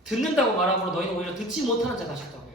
듣는다고 말함으로 너희는 오히려 듣지 못하는 자다 하셨다고요.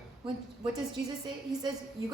What does Jesus say? He says, you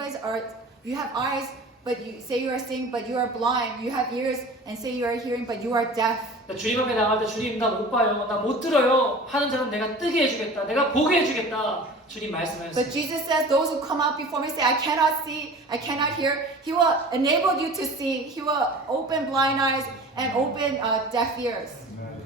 have eyes, but you say you are seeing, but you are blind. You have ears and say you are hearing, but you are deaf. 주님 앞에 나갈 때 주님 나 못 봐요. 나 못 들어요. 하는 자는 내가 뜨게 해주겠다. 내가 보게 해주겠다. 주님 But 말씀하셨어요. Jesus says, those who come out before me say, I cannot see, I cannot hear. He will enable you to see. He will open blind eyes and open deaf ears.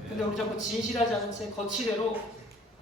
근데 우리 자꾸 진실하지 않은 채 거치대로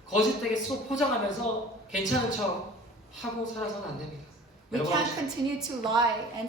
거짓되게 포장하면서 괜찮은 척 하고 살아서는 안 됩니다. We 여러분, can't continue to lie and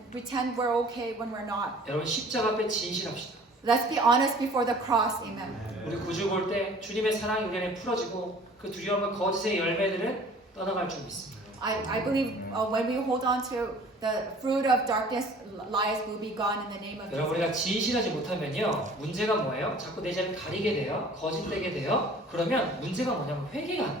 pretend we're okay when we're not. 여러분 십자가 앞에 진실합시다. Let's be honest before the cross. Amen. 우리 구주 볼 때 주님의 사랑이 우리 안에 풀어지고 그 두려움과 거짓의 열매들은 떠나갈 줄 믿습니다. I believe when we hold on to the fruit of darkness, lies will be gone in the name of 여러분 Jesus. 우리가 진실하지 못하면요 문제가 뭐예요? 자꾸 내 자를 가리게 돼요. 거짓되게 돼요. 그러면 문제가 뭐냐면 회개가 안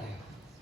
돼요.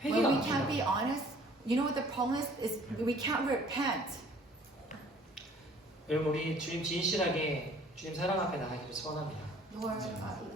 When 회개가 we 안 can't be 돼요. honest, you know what the problem is we can't repent. 여러분 우리 주님 진실하게 주님 사랑 앞에 나가기를 소원합니다. Lord,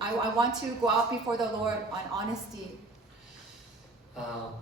I want to go out before the Lord on honesty. 한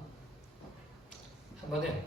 번은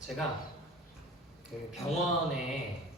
제가 그 병원에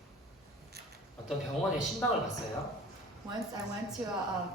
어떤 병원에 신방을 갔어요. Once I went to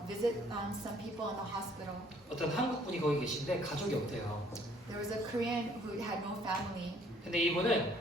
visit some people in the hospital. 어떤 한국 분이 거기 계신데 가족이 없대요. There was a Korean who had no family. 근데 이분은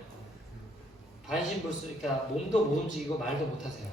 반신불수, 그러니까 몸도 못 움직이고 말도 못 하세요.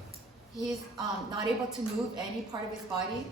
He's not able to move any part of his body,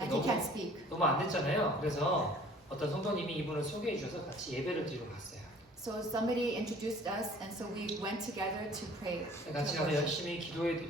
and he can't speak. 너무 안 됐잖아요. 그래서 어떤 성도님이 이분을 소개해 주셔서 같이 예배를 드리러 갔어요. So somebody introduced us, and so we went together to pray. 같이 가서 열심히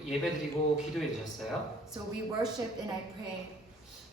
예배 드리고 기도해 주셨어요. So we worshipped and I prayed.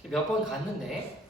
몇 번 갔는데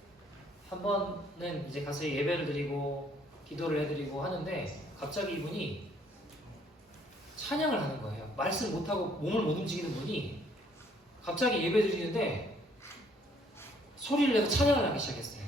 한 번은 이제 가서 예배를 드리고 기도를 해드리고 하는데 갑자기 이분이 찬양을 하는 거예요. 말씀 못하고 몸을 못 움직이는 분이 갑자기 예배 드리는데 소리를 내서 찬양을 하기 시작했어요.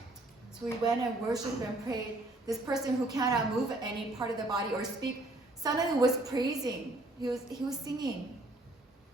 So we went and worshipped and prayed. This person who cannot move any part of the body or speak suddenly was praising. he was singing.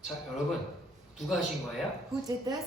자, 여러분 누가 하신 거예요? Who did this?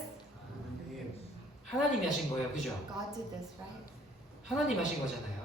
하나님이 하신 거예요, 그죠? God did this, right? 하나님 하신 거잖아요.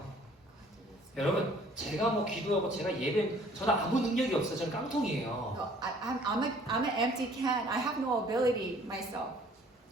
God did this. 여러분, 제가 뭐 기도하고 제가 예배, 저는 아무 능력이 없어요. 저는 깡통이에요. No, I'm an empty can. I have no ability myself.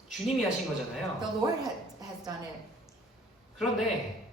주님이 하신 거잖아요. The Lord has done it. 그런데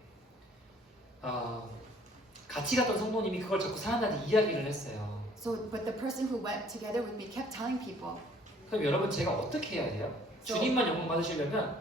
같이 갔던 성도님이 그걸 자꾸 사람들한테 이야기를 했어요. So, but the person who went together with me kept telling people. 그럼 여러분 제가 어떻게 해야 돼요? So- 주님만 영광 받으시려면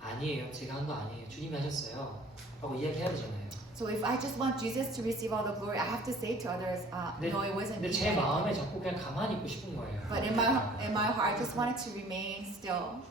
아니에요. 제가 한 거 아니에요. 주님이 하셨어요. 하고 이야기해야 되잖아요. So if I just want Jesus to receive all the glory, I have to say to others, no, it wasn't 근데 me. 제 마음에 자꾸 그냥 가만히 있고 싶은 거예요. But in my heart, I just wanted to remain still.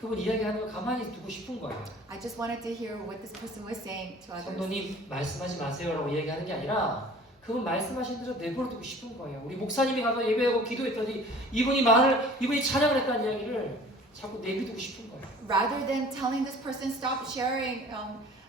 그분 이야기하는 거 가만히 두고 싶은 거예요. I just wanted to hear what this person was saying to others. 성도님 말씀하지 마세요라고 이야기하는 게 아니라 그분 말씀하신 대로 내버려 두고 싶은 거예요. 우리 목사님이 가서 예배하고 기도했더니 이분이 찬양을 했다는 이야기를 자꾸 내비두고 싶은 거예요. Rather than telling this person stop sharing,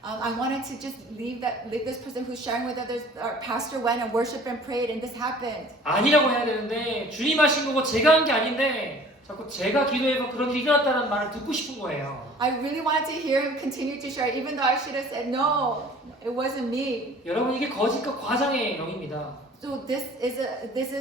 I wanted to just leave this person who's sharing with others. Our pastor went and worshiped and prayed, and this happened. 아니라고 해야 되는데 주님 하신 거고 제가 한 게 아닌데 자꾸 제가 기도해서 그런 일이 일어났다는 말을 듣고 싶은 거예요. I really wanted to hear him continue to share, even though I should have said no, it wasn't me. 여러분 이게 거짓과 과장의 영입니다. So this is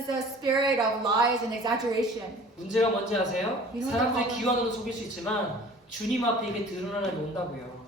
a spirit of lies and exaggeration. 문제가 뭔지 아세요? 이런 사람들이 거 기완으로 속일 수 있지만 주님 앞에 이게 드러나는 날이 온다고요.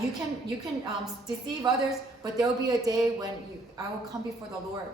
You can deceive others, but there will be a day when I will come before the Lord.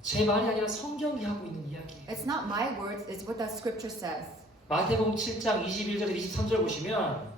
제 말이 아니라 성경이 하고 있는 이야기. It's not my words; it's what the Scripture says. 마태복음 7장 21절 23절 보시면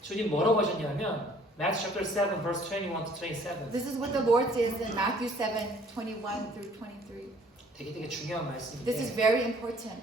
주님 뭐라고 하셨냐면 Matthew chapter 7 verse 21 to 27. This is what the Lord says in Matthew 7:21 through 23. 되게 중요한 This is 말씀인데 very important.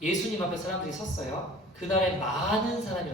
예수님 앞에 사람들이 섰어요. 그날에 많은 사람이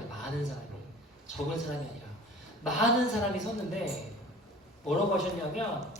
적은 사람이 아니라 많은 사람이 섰는데 뭐라고 하셨냐면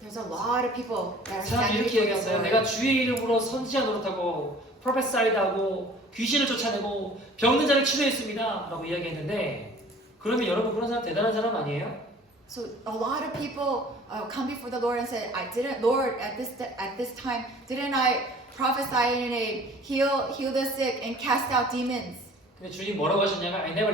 There's a lot of people that are 사람들이 standing 이렇게 before the 얘기했어요. Lord. 내가 주의 이름으로 선지자 노릇하고 프로페사이드하고 귀신을 쫓아내고 병든 자를 치료했습니다 라고 이야기했는데 그러면 여러분 그런 사람 대단한 사람 아니에요? So a lot of people come before the Lord and say, "I didn't, Lord, at this time, didn't I prophesy in your name, heal the sick, and cast out demons?" 근데 주님 뭐라고 하셨냐면 I never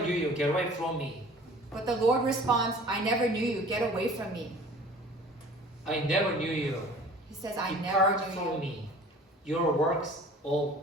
knew you, get away from me. But the Lord responds, "I never knew you. Get away from me." I never knew you. He says, "I never Depart knew from you." me. Your works of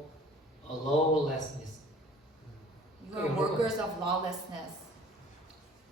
lawlessness. You are workers of lawlessness.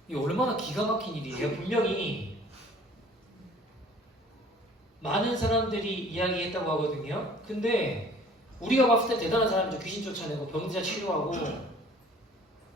이 얼마나 기가 막힌 일이에요. 분명히 많은 사람들이 이야기했다고 하거든요. 근데 우리가 봤을 때 대단한 사람이죠. 귀신 쫓아내고 병자 치료하고.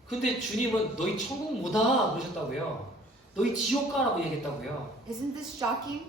근데 주님은 너희 천국 못와 그러셨다고요. 너희 지옥 가라고 얘기했다고요. Isn't this shocking?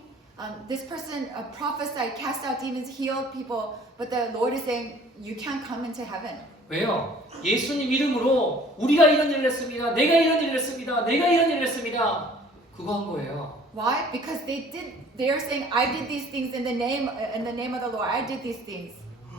This person prophesied, cast out demons, healed people, but the Lord is saying, "You can't come into heaven." 왜요? 예수님 이름으로 우리가 이런 일을 했습니다. 내가 이런 일을 했습니다. 내가 이런 일을 했습니다. 그거 한 거예요. Why? Because they are saying, "I did these things in the name of the Lord. I did these things."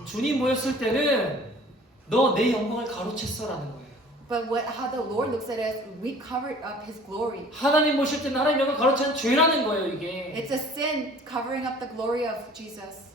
주님 모였을 때는 너 내 영광을 가로챘어라는 거예요. But how the Lord looks at us, we covered up His glory. 하나님 모실 때는 하나님 영광을 가로채는 죄라는 거예요, 이게. It's a sin covering up the glory of Jesus.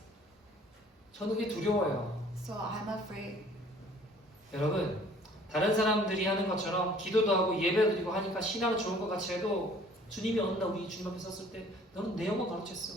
저는 그게 두려워요. So I'm afraid. 여러분, 다른 사람들이 하는 것처럼 기도도 하고 예배 드리고 하니까 신앙은 좋은 것 같이 해도 주님이 어느 날 우리 주님 앞에 섰을 때 너는 내 영광 가로챘어.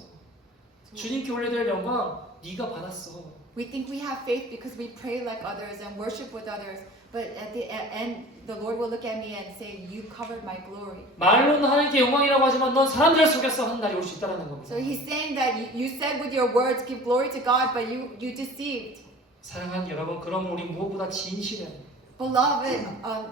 주님께 올려드릴 영광 네가 받았어. We think we have faith because we pray like others and worship with others, but at the end, the Lord will look at me and say, "You covered my glory." 말로는 하나님께 영광이라고 하지만 넌 사람들을 속였어 하는 날이 올 수 있다는 겁니다. So He's saying that you said with your words, "Give glory to God," but you deceived. 사랑하는 여러분, 그럼 우리 무엇보다 진실해야 돼요. Beloved,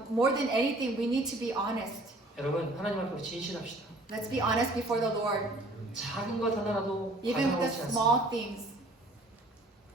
more than anything, we need to be honest. 여러분, 하나님 앞에 우리 진실합시다. Let's be honest before the Lord, 작은 것 하나라도 even with the 과장하지 small 않습니다. things.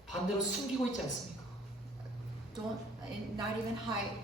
반대로 숨기고 있지 않습니까? Not even hide.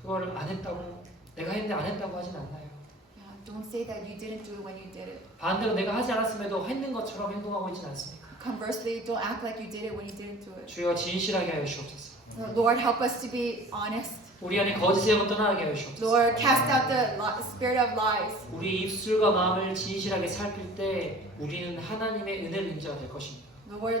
그거를 안 했다고 내가 했는데 안 했다고 하진 않나요? Yeah, don't say that you didn't do it when you did it. 반대로 내가 하지 않았음에도 했는 것처럼 행동하고 있진 않습니까? Conversely, don't act like you did it when you didn't do it. 주여 진실하게 하여 주옵소서. Lord, help us to be honest. 우리 안에 거짓의 영을 떠나게 하여 주옵소서. Lord, cast out the spirit of lies. 우리 입술과 마음을 진실하게 살필 때 우리는 하나님의 은혜를 인자가 될 것입니다. Lord,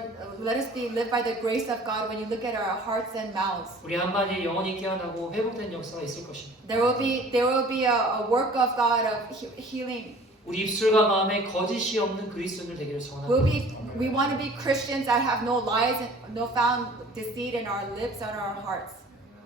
let us be lived by the grace of God when you look at our hearts and mouths. 우리 한마디에 영혼이 깨어나고 회복된 역사가 있을 것입니다. There will be a work of God of healing. 우리 입술과 마음에 거짓이 없는 그리스도인들 되기를 소원합니다. We want to be Christians that have no lies, no found deceit in our lips and our hearts.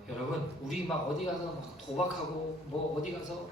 여러분, 우리 막 어디 가서 막 도박하고 뭐 어디 가서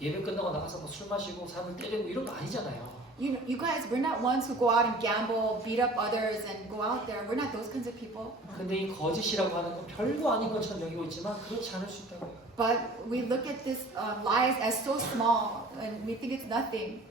예배 끝나고 나가서 막 술 마시고 사람을 때리고 이런 거 아니잖아요. You guys, we're not ones who go out and gamble, beat up others, and go out there. We're not those kinds of people. 근데 이 거짓이라고 하는 건 별거 아닌 것처럼 여기고 있지만 그렇지 않을 수 있다고요. But we look at this lies as so small, and we think it's nothing,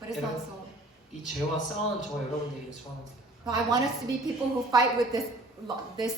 but it's not so. 이 죄와 싸우는 저와 여러분 되기를 소원합니다. So I want us to be people who fight with this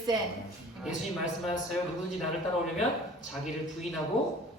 sin. 예수님 말씀하셨어요. 누구든지 나를 따라오려면 자기를 부인하고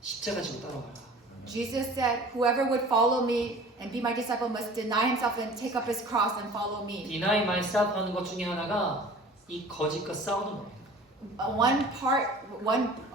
십자가 지고 따라와라. Jesus said, "Whoever would follow me and be my disciple must deny himself and take up his cross and follow me." Deny myself 하는 것 중에 하나가 이 거짓과 싸우는 겁니다. One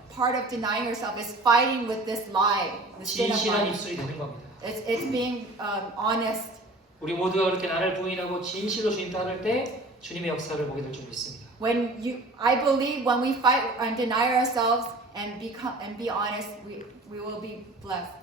part of denying yourself is fighting with this lie, the sin of 진실한 lying. 입술이 되는 겁니다. It's being honest. 우리 모두가 그렇게 나를 부인하고 진실로 주님 따를 때 주님의 역사를 보게 될 줄 믿습니다. I believe when we fight and deny ourselves and be honest, we will be blessed.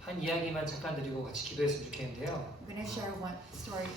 한 이야기만 잠깐 드리고 같이 기도했으면 좋겠는데요. I'm gonna share one story.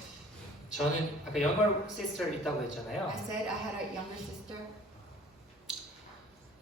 저는 아까 younger sister 있다고 했잖아요. I said I had a younger sister.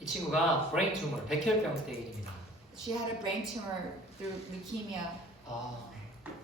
이 친구가 brain tumor, 백혈병 때입니다. She had a brain tumor through leukemia.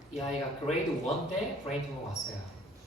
이 아이가 grade 1 때 brain tumor 왔어요.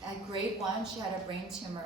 At grade 1, she had a brain tumor.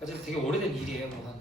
그래서 되게 오래된 일이에요. 뭐 한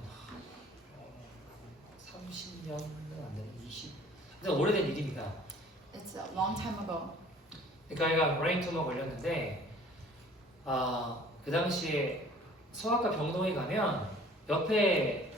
30년은 안 되는 20. 근데 오래된 일입니다. It's a long time ago. 그 아이가 brain tumor 걸렸는데 그 당시에 소아과 병동에 가면 옆에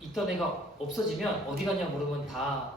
있던 애가 없어지면 어디 갔냐 물으면 다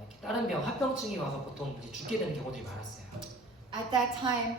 이렇게 다른 병 합병증이 와서 보통 이제 죽게 되는 경우들이 많았어요. At that time,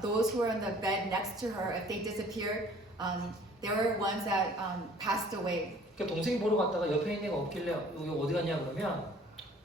those who were in the bed next to her, if they disappeared, they were ones that passed away. 그러니까 동생이 보러 갔다가 옆에 있는 애가 없길래 여기 어디 갔냐 그러면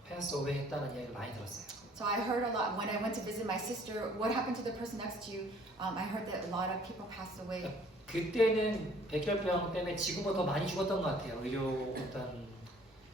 pass away 했다는 이야기를 많이 들었어요. So I heard a lot when I went to visit my sister. What happened to the person next to you? I heard that a lot of people passed away. 그때는 백혈병 때문에 지금보다 더 많이 죽었던 것 같아요. 의료 어떤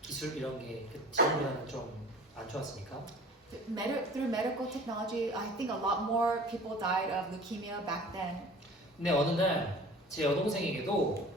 기술 이런 게 지금보다는 좀 안 좋았으니까. Through medical technology, I think a lot more people died of leukemia back then. 근데 어느 날 제 여동생에게도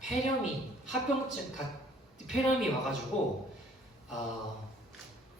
폐렴이 와가지고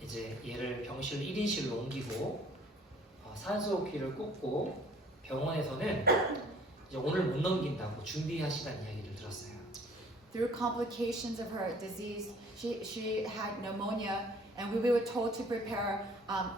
이제 얘를 병실 1인실로 옮기고 산소호흡기를 꽂고 병원에서는 이제 오늘 못 넘긴다고 준비하시라는 이야기를 들었어요. Through complications of her disease, she had pneumonia, and we were told to prepare.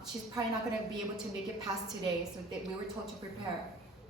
She's probably not going to be able to make it past today, so we were told to prepare.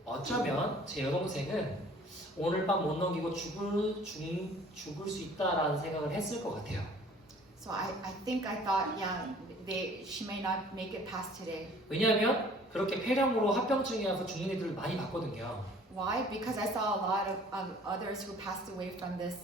어쩌면 제 여동생은 오늘 밤 못 넘기고 죽을 수 있다라는 생각을 했을 것 같아요. So I thought, yeah, she may not make it past today. 왜냐하면 그렇게 폐렴으로 합병증이 와서 죽는 애들을 많이 봤거든요. Why? Because I saw a lot of others who passed away from this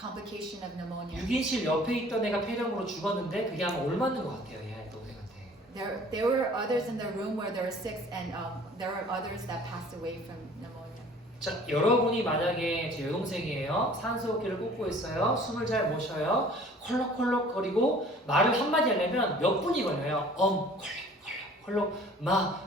complication of pneumonia. 6인실 옆에 있던 애가 폐렴으로 죽었는데 그게 아마 올맞는 것 같아요, 얘 동생한테. There were others in the room where there were 6, and there were others that passed away from pneumonia. 자, 여러분이 만약에 제 여동생이에요. 산소호흡기를 꽂고 있어요. 숨을 잘 못 쉬어요. 콜록콜록거리고 말을 한마디 하려면 몇 분이 걸려요. 콜록콜록, 마,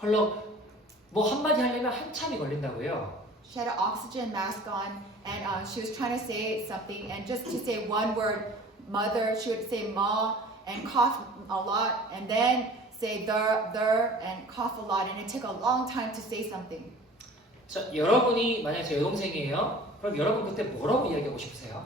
콜록콜록. 뭐 한마디 하려면 한참이 걸린다고요. She had an oxygen mask on, and she was trying to say something, and just to say one word, mother, she would say ma, and cough a lot, and then say there, and cough a lot, and it took a long time to say something. 자, 여러분이 만약 제 여동생이에요. 그럼 여러분 그때 뭐라고 이야기하고 싶으세요?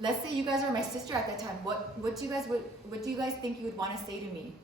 Let's say you guys are my sister at that time. What do you guys think you would want to say to me?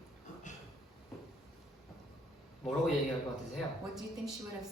뭐라고 얘기할 것 같으세요? What do you think she would have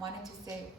wanted to say?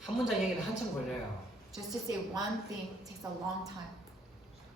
한 문장 얘기는 한참 걸려요. Just to say one thing takes a long time.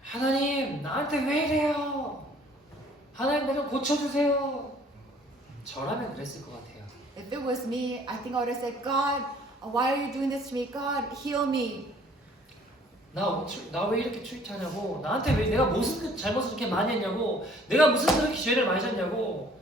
하나님, 나한테 왜 이래요? 하나님, 나 좀 고쳐주세요. 저라면 그랬을 것 같아요. If it was me, I think I would have said, God, Why are you doing this to me? God, heal me. 나 왜 이렇게 트윗하냐고, 나한테 왜 내가 무슨 잘못을 이렇게 많이 했냐고, 내가 무슨 그렇게 죄를 많이 졌냐고.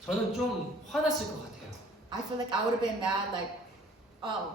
저는 좀 화났을 것 같아요. I feel like I would have been mad, like,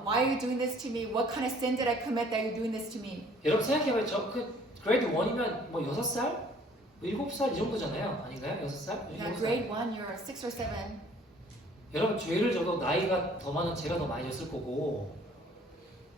why are you doing this to me? What kind of sin did I commit that you're doing this to me? 여러분 생각해봐요. 저 그레이드 1이면 뭐 6살? 7살 이 정도잖아요. 아닌가요? 6살? Now, grade 1, you're 6 or 7. 여러분 죄를 져도 나이가 더 많은 제가 더 많이 졌을 거고,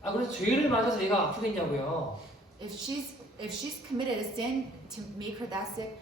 그래서 죄를 맞아서 얘가 아프겠냐고요. If she's committed a sin to make her that sick,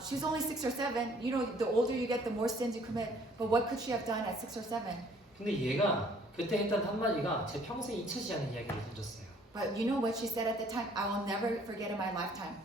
she's only 6 or 7. You know, the older you get, the more sins you commit. But what could she have done at 6 or 7? 근데 얘가 그때 했던 한마디가 제 평생 잊혀지지 않는 이야기를 던졌어요. But you know what she said at the time? I will never forget in my lifetime.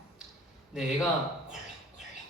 근데 얘가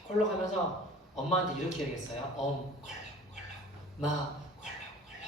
콜록콜록 하면서 엄마한테 이렇게 얘기했어요. 콜록콜록, 마 콜록콜록,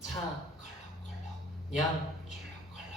차 콜록콜록, 양 콜록콜록.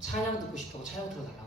찬양 듣고 싶다고 찬양 들어달라고.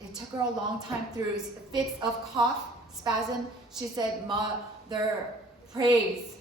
It took her a long time through fits of cough, spasm. She said, Mother, praise.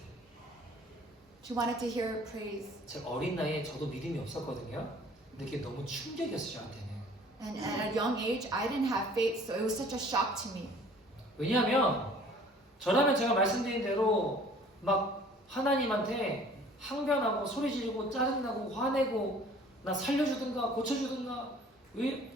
She wanted to hear praise. 제가 어린 나이에 저도 믿음이 없었거든요. 근데 그게 너무 충격이었어요, 저한테는. And at a young age, I didn't have faith, so it was such a shock to me. 왜냐하면 저라면 제가 말씀드린 대로 막 하나님한테 항변하고 소리 지르고 짜증나고 화내고 나 살려주든가 고쳐주든가 왜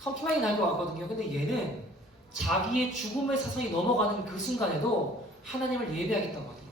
컴플레인 할 것 같거든요. 근데 얘는 자기의 죽음의 사상이 넘어가는 그 순간에도 하나님을 예배하겠다고 하더라고요.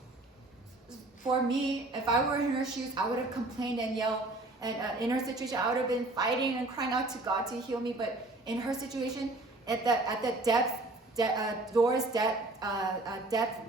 For me, if I were in her shoes, I would have complained and yelled. And in her situation, I would have been fighting and crying out to God to heal me. But in her situation, at the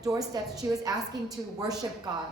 doorsteps, she was asking to worship God.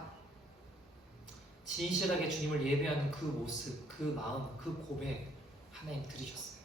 진실하게 주님을 예배하는 그 모습, 그 마음, 그 고백 하나님 들으셨어요.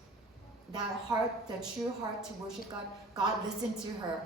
That heart, the true heart to worship God, God listened to her.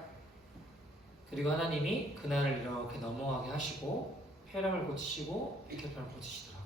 그리고 하나님이 그날을 이렇게 넘어가게 하시고 폐렴을 고치시고 폐렴을 고치시더라고요.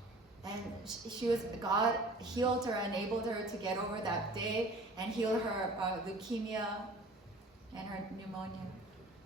And God healed her, enabled her to get over that day, and healed her leukemia and her pneumonia.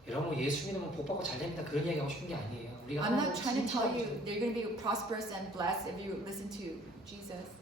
여러분 예수 믿으면 복 받고 잘 됩니다. 그런 이야기 하고 싶은 게 아니에요. 우리가 I'm not trying to tell you they're going to be prosperous and blessed if you listen to Jesus.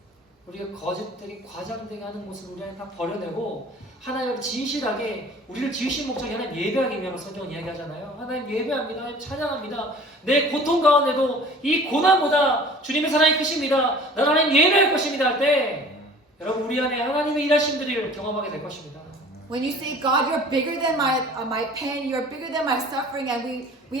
우리가 거짓되게 과장되게 하는 모습을 우리 안에 다 버려내고 하나님 진실하게 우리를 지으신 목적이 하나님 예배하기 위함으로 성경은 이야기하잖아요. 하나님 예배합니다. 하나님 찬양합니다. 내 고통 가운데도 이 고난보다 주님의 사랑이 크십니다. 나는 하나님 예배할 것입니다 할 때 여러분 우리 안에 하나님의 일하심들을 경험하게 될 것입니다. When you say, God, you're bigger than my pain, you're bigger than my suffering, and we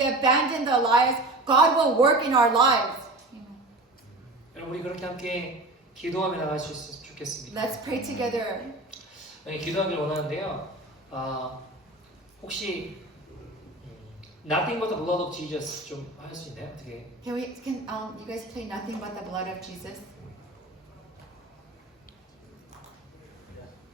abandon the lies, God will work in our lives. 여러분 우리 그렇게 함께 기도하며 나갈 수 있었으면 좋겠습니다. Let's pray together. 기도하기를 원하는데요. 혹시 Nothing but the blood of Jesus 좀 할 수 있나요? 어떻게? Can you guys play Nothing But the Blood of Jesus?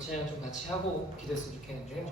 찬양 좀 같이 하고 기도했으면 좋겠는데요.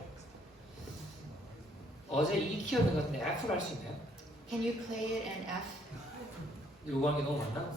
어제 E 키였는 것 같은데 F를 할 수 있나요? Can you play it in F? 요구하는 게 너무 많나?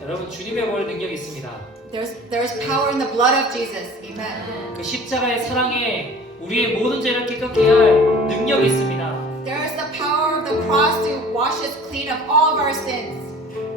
여러분 주님의 볼 능력이 있습니다. There's power in the blood of Jesus. Amen. 그 십자가의 사랑에 우리의 모든 죄를 깨끗게 할 능력이 있습니다. There is the power of the cross to wash us clean of all of our sins.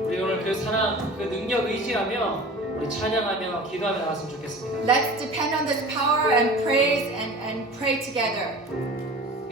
우리 오늘 그 사랑, 그 능력 의지하며 우리 찬양하며 기도하며 나갔으면 좋겠습니다. Let's depend on this power and praise and pray together.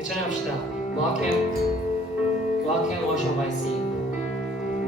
찬양합시다. What can wash away my sin?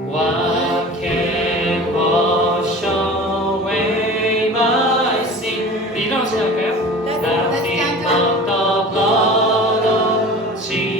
What can wash away my sin? 우리 일어나서 찬양할까요? Let's stand up. The blood of Jesus.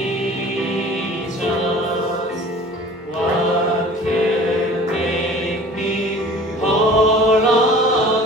What can make me whole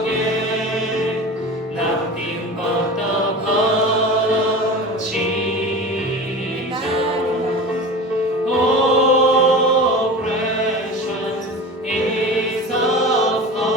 again? Nothing but the blood of Jesus. Oh, precious is the flow.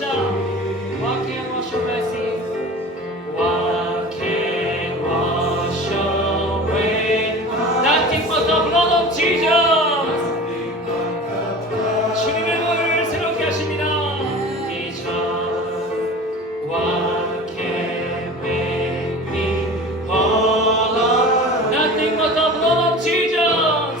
with the blood of Jesus.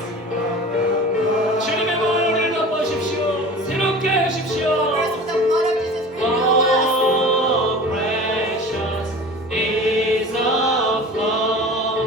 주님의 머리를 덮으십시오. 새롭게 하십시오. First with the blood of Jesus, renew us. Oh, precious is the flow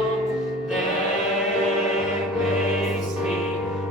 that makes me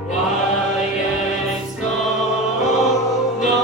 white as snow. No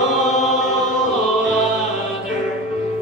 other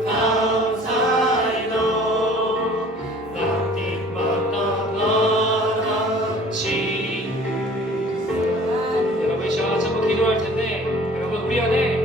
fount I know, nothing but the blood of Jesus. 여러분 이 시간 같이 한번 기도할 텐데, 여러분 우리 안에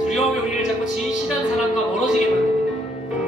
두려움이 우리를 자꾸 진실한 사람과 멀어지게 만듭니다.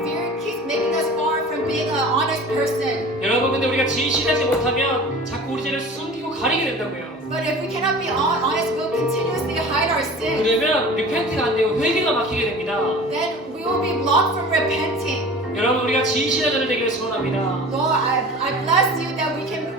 Fear keeps making us far from being an honest person. 여러분 근데 우리가 진실하지 못하면 자꾸 우리 죄를 숨기고 가리게 된다고요. But if we cannot be honest, we'll continuously hide our sins. 그러면 리펜트가 안 되고 회개가 막히게 됩니다. Then we will be blocked from repenting. 여러분 우리가 진실한 자를 되기를 소원합니다. Lord, I bless you that we can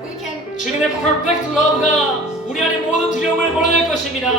주님의 perfect love가 우리 안에 모든 두려움을 몰아낼 것입니다.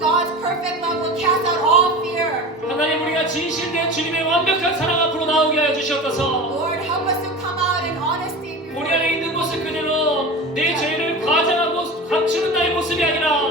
God's perfect love will cast out all fear. 하나님 우리가 진실된 주님의 완벽한 사랑 앞으로 나오게 하여 주시옵소서. Lord, help us to come out in honesty. 우리 안에 있는 모습 그대로 내 죄를 과장하고 감추는 나의 모습이 아니라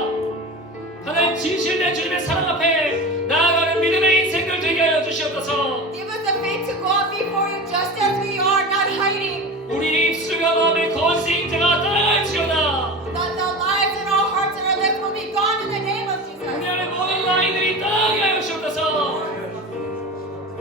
하나님 진실된 주님의 사랑 앞에 나아가는 믿음의 인생들 되게 하여 주시옵소서. Give us the faith to go out before you just as we are, not hiding. 우리 입술과 마음의 거짓 인자가 따라갈지어다. That the lies in our hearts and our lips will be gone in the name of 우리 Jesus. 안에 모든 아이들이 따라가게 하여 주옵소서.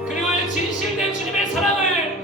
그리고 이 진실된 주님의 사랑을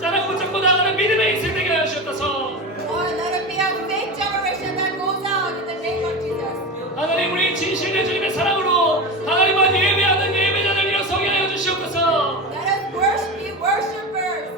자랑 붙잡고 나가는 믿음의 인생 되게 하여 주옵소서. Lord, let it be a faith generation that goes out in the name of Jesus. 하나님 우리 진실된 주님의 사랑으로 하나님 앞 예배하는 예배자들 일어서게 하여 주시옵소서. Let us worship, be worshipers.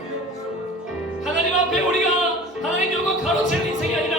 하나님 앞에 우리가 하나님 영광 가로채는 인생이 아니라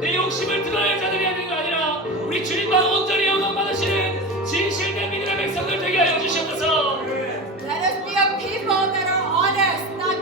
내 욕심을 드러낼 자들이 아닌 게 아니라 우리 주님만 온전히 영광 받으시는 진실된 믿음의 백성들 되게 하여 주시옵소서. Let us be a people that are honest, not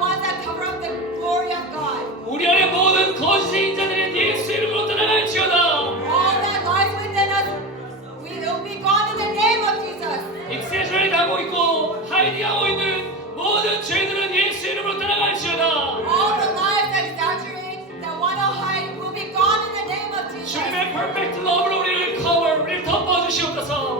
ones that cover up the glory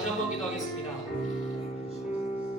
다시 한번 기도하겠습니다.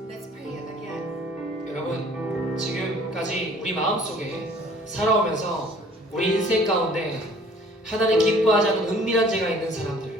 Let's pray again. 여러분, 지금까지 우리 마음속에 살아오면서 우리 인생 가운데 하나님 기뻐하지 않는 은밀한 죄가 있는 사람들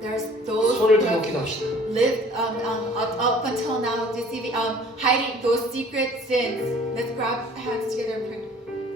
There's those 손을 who 들고 have 기도합시다. lived up until now, deceiving, hiding those secret sins. Let's grab hands together and pray.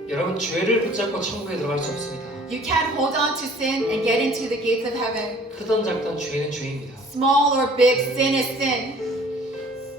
여러분, 죄를 붙잡고 천국에 들어갈 수 없습니다. You can't hold on to sin and get into the gates of heaven. 크던 작던 죄는 죄입니다. Small or big, sin is sin.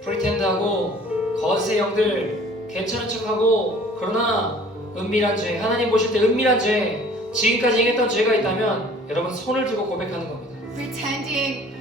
프리텐드하고 거짓의 영들 괜찮은 척하고 그러나 은밀한 죄, 하나님 보실 때 은밀한 죄, 지금까지 행했던 죄가 있다면 여러분 손을 들고 고백하는 겁니다. Pretending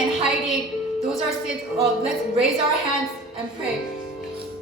and hiding, those are sins. Let's raise our hands and pray.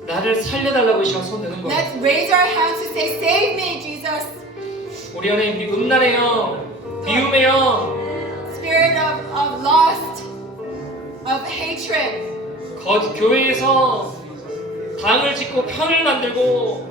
나를 살려달라고 이 시간 손 드는 거예요. Let's raise our hands to say, "Save me, Jesus." 우리 안에 음란의 영, 미움의 영, Spirit of lust, of hatred. 교회에서 당을 짓고 편을 만들고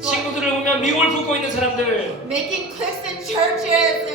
친구들을 보면 미움을 품고 있는 사람들, Making cliques in churches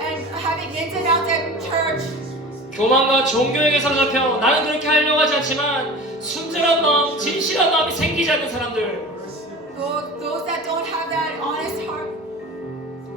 and having ins and outs at church. 교만과 종교에게 사로잡혀 나는 그렇게 하려고 하지 않지만 순전한 마음, 진실한 마음이 생기지 않는 사람들, Those that don't have that honest heart.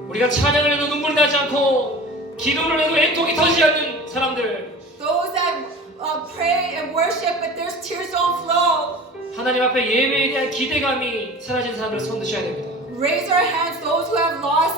우리가 찬양을 해도 눈물이 나지 않고 기도를 해도 애통이 터지지 않는 사람들, Those that pray and worship but their tears don't flow. 하나님 앞에 예배에 대한 기대감이 사라진 사람들 손 드셔야 됩니다. Raise our hands, those who have lost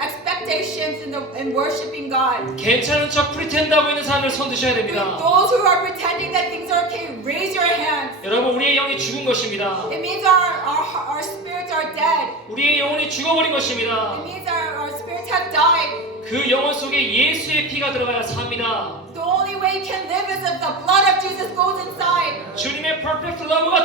expectations in worshiping God. 괜찮은 척 프리텐드하고 있는 사람들 손 드셔야 됩니다. Those who are pretending that things are okay, raise your hands. 여러분, 우리의 영이 죽은 것입니다. It means our spirits are dead. 우리의 영혼이 죽어버린 것입니다. It means our spirits have died. 그 영혼 속에 예수의 피가 들어가야 삽니다. The only way you can live is if the blood of Jesus goes inside. 주님의 퍼펙트 러브가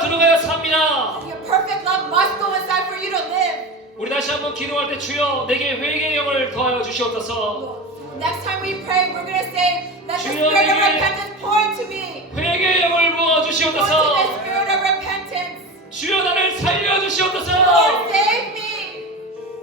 들어가야 삽니다. Your perfect love must go inside for you to live. 우리 다시 한번 기도할 때 주여 내게 회개의 영을 더하여 주시옵소서. Next time we pray, we're going to say, let the 주여, spirit of 내게 repentance pour into me. 회개의 영을 부어 Pour into 주시옵소서. the spirit of repentance. 주여 나를 살려 주시옵소서. Lord, save me.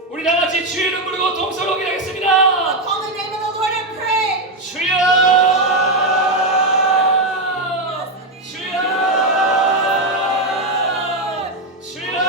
우리 다 같이 주의 이름 부르고 동서로 기도하겠습니다. Call the name of the Lord and pray. 주여! 주여! 주여!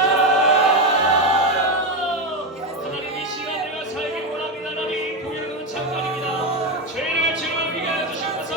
하나님 이 시간 내가 살기 원합니다. 하나님 고개를 찬양합니다. 죄를 지우게 하여 주시옵소서.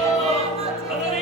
하나님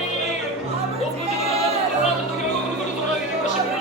높은 지도가 나도 결국 그로 돌아가게 될 것입니다.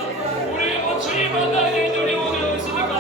우리의 원천이 만나게 되는 우리 오늘 있습니까?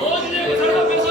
어제 그 사람 앞에서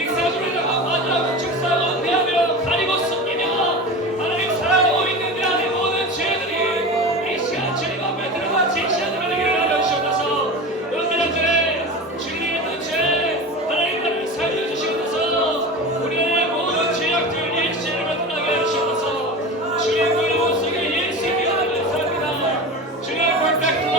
익사주를 마지막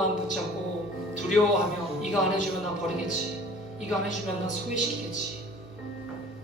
것만 붙잡고 두려워하며 이거 안 해주면 난 버리겠지, 이거 안 해주면 난 소외시키겠지.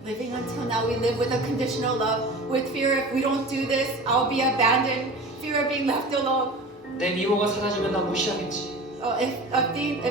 Living until now, we live with a conditional love, with fear if we don't do this, I'll be abandoned, fear of being left alone. 내 미모가 사라지면 난 무시하겠지. If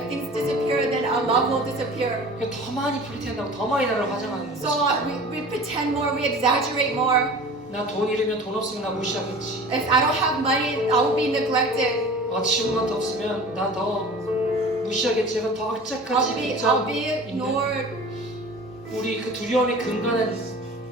things disappear, then our love will disappear. 그러니까 더 많이 프리텐드하고 더 많이 나를 화장하는 거지. So we pretend more, we exaggerate more. 나 돈 잃으면 돈 없으면 나 무시하겠지. If I don't have money, I will be neglected. 지금만 더 없으면 나 더 무시하겠지. 더 악착같이 I'll be ignored. 우리 그 두려움의 근간은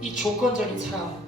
이 조건적인 사랑.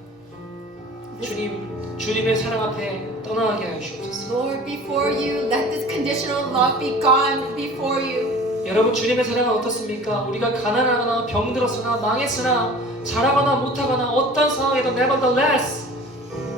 주님의 사랑 앞에 떠나게 하여 주옵소서. Lord, before you, let this conditional love be gone before you. 여러분, 주님의 사랑은 어떻습니까? 우리가 가난하거나 병들었으나 망했으나 잘하거나 못하거나 어떤 상황에도 nevertheless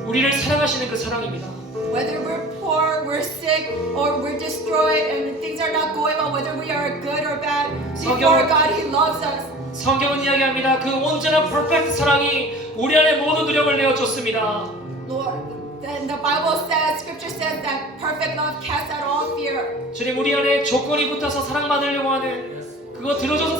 우리를 사랑하시는 그 사랑입니다. Whether we're poor, we're sick, or we're destroyed, and things are not going well, whether we are good or bad, before God, He loves us. 성경은 이야기합니다. 그 온전한 퍼펙트 사랑이 우리 안에 모든 두려움을 내어줬습니다. Lord, the Bible says, Scripture says that perfect love casts out all fear. 주님, 우리 안에 조건이 붙어서 사랑받으려고 하는, 그거 들어줘서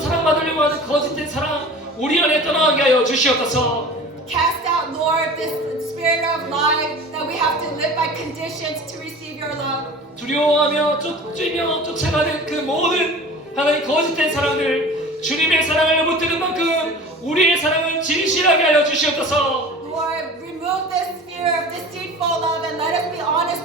사랑받으려고 하는 거짓된 사랑 우리 안에 떠나게 하여 주시옵소서. Cast out, Lord, this spirit of life that we have to live by conditions to receive your love. 두려워하며 쫓으며 쫓아가는 그 모든 하나님 거짓된 사랑들, 주님의 사랑을 붙드는 만큼 우리의 사랑은 진실하게 하여 주시옵소서. Lord, remove this fear of deceitful love and let us be honest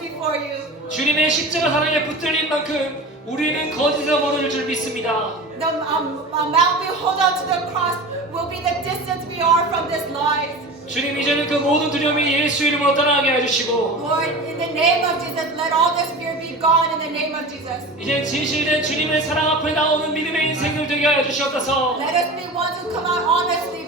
before you. 주님의 십자가 사랑에 붙들린 만큼 우리는 거짓을 모를 줄 믿습니다. The amount we hold on to the cross will be the distance we are from this lies. 주님, 이제는 그 모든 두려움이 예수 이름으로 떠나게 해주시고, Lord, in the name of Jesus, let all this fear be gone in the name of Jesus. 이제 진실된 주님의 사랑 앞에 나오는 믿음의 인생들 되게 하여 주시옵소서. Let us be ones who come out honestly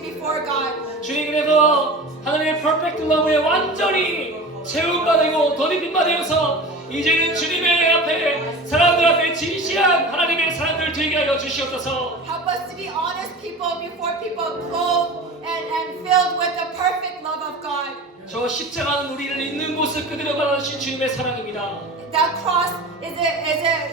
before God. 주님, 그래서 하나님의 퍼펙트 러브에 완전히 채움받고 덧입힘받으면서 이제는 주님의 앞에, 사람들 앞에 진실한 하나님의 사람들 되게 하여 주시옵소서. Help us to be honest people before people, clothed and filled with the perfect love of God. 저 십자가는 우리를 있는 모습 그대로 받아주신 주님의 사랑입니다. That cross it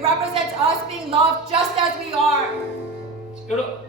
represents us being loved just as we are.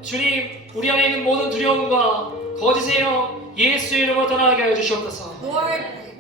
주님, 우리 안에 있는 모든 두려움과 거짓의 영 예수의 이름으로 떠나게 하여 주시옵소서.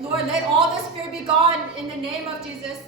Lord, let all this fear be gone in the name of Jesus.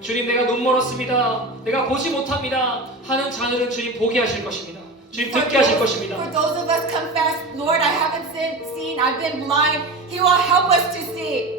주님, 내가 눈 멀었습니다, 내가 보지 못합니다 하는 자들은 주님 보게 하실 것입니다. 주님 듣게 하실 것입니다. For those of us confess, Lord, I haven't seen, I've been blind. He will help us to see.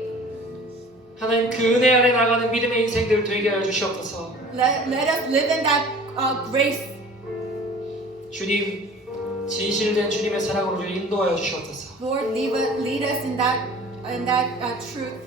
하나님, 그 은혜 아래 나가는 믿음의 인생들 되게 하여 주시옵소서. Let us live in that grace. 주님, 진실된 주님의 사랑으로 우리를 인도하여 주시옵소서. Lord, lead us in that truth.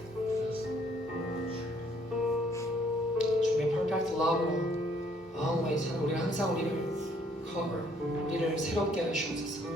주님의 perfect love로 always 우리가 항상 우리를 cover, 우리를 새롭게 하여 주옵소서.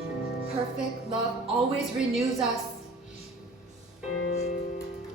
Perfect love always renews us.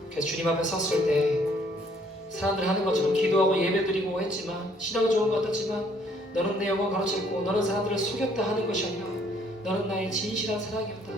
그래서 주님 앞에 섰을 때 사람들 하는 것처럼 기도하고 예배드리고 했지만, 신앙은 좋은 것 같았지만, 너는 내 영혼 가로챘고 너는 사람들을 속였다 하는 것이 아니라 너는 나의 진실한 사랑이었다,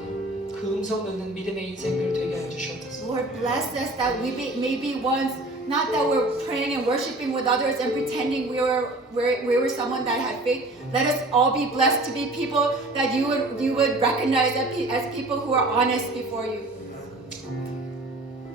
그 음성 듣는 믿음의 인생들 되게 하여 주시옵소서. Lord, bless us that we may be ones, not that we're praying and worshiping with others and pretending we were someone that had faith. Let us all be blessed to be people that you would recognize as people who are honest before you.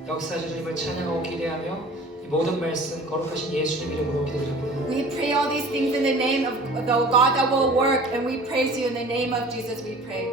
역사주 주님을 찬양하고 기대하며 이 모든 말씀 거룩하신 예수님 이름으로 기도드립니다. We pray all these things in the name of the God that will work, and we praise you in the name of Jesus. We pray.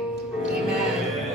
Amen.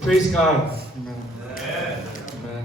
Praise God. Amen.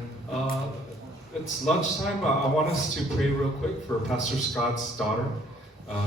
It's lunchtime. I want us to pray real quick for Pastor Scott's daughter.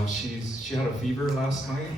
She had a fever last night,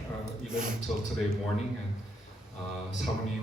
even until today morning, and Samani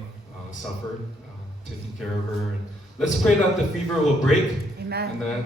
suffered taking care of her. And let's pray that the fever will break, Amen. and that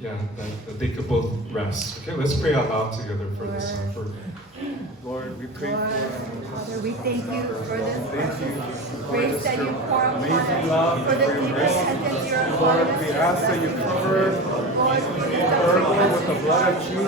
that they could both rest. Okay, let's pray out loud together for this time. Lord, we pray Father, we thank you for this grace that you pour upon amazing us, love, for the for your deep mercy. repentance you're upon Lord, us. we ask that you cover Lord, we lift up Virgo our with the blood of Jesus.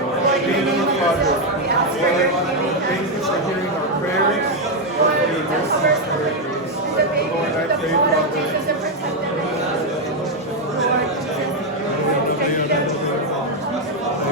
Lord, in the name of Father, Jesus, we ask for your healing. thank you for hearing our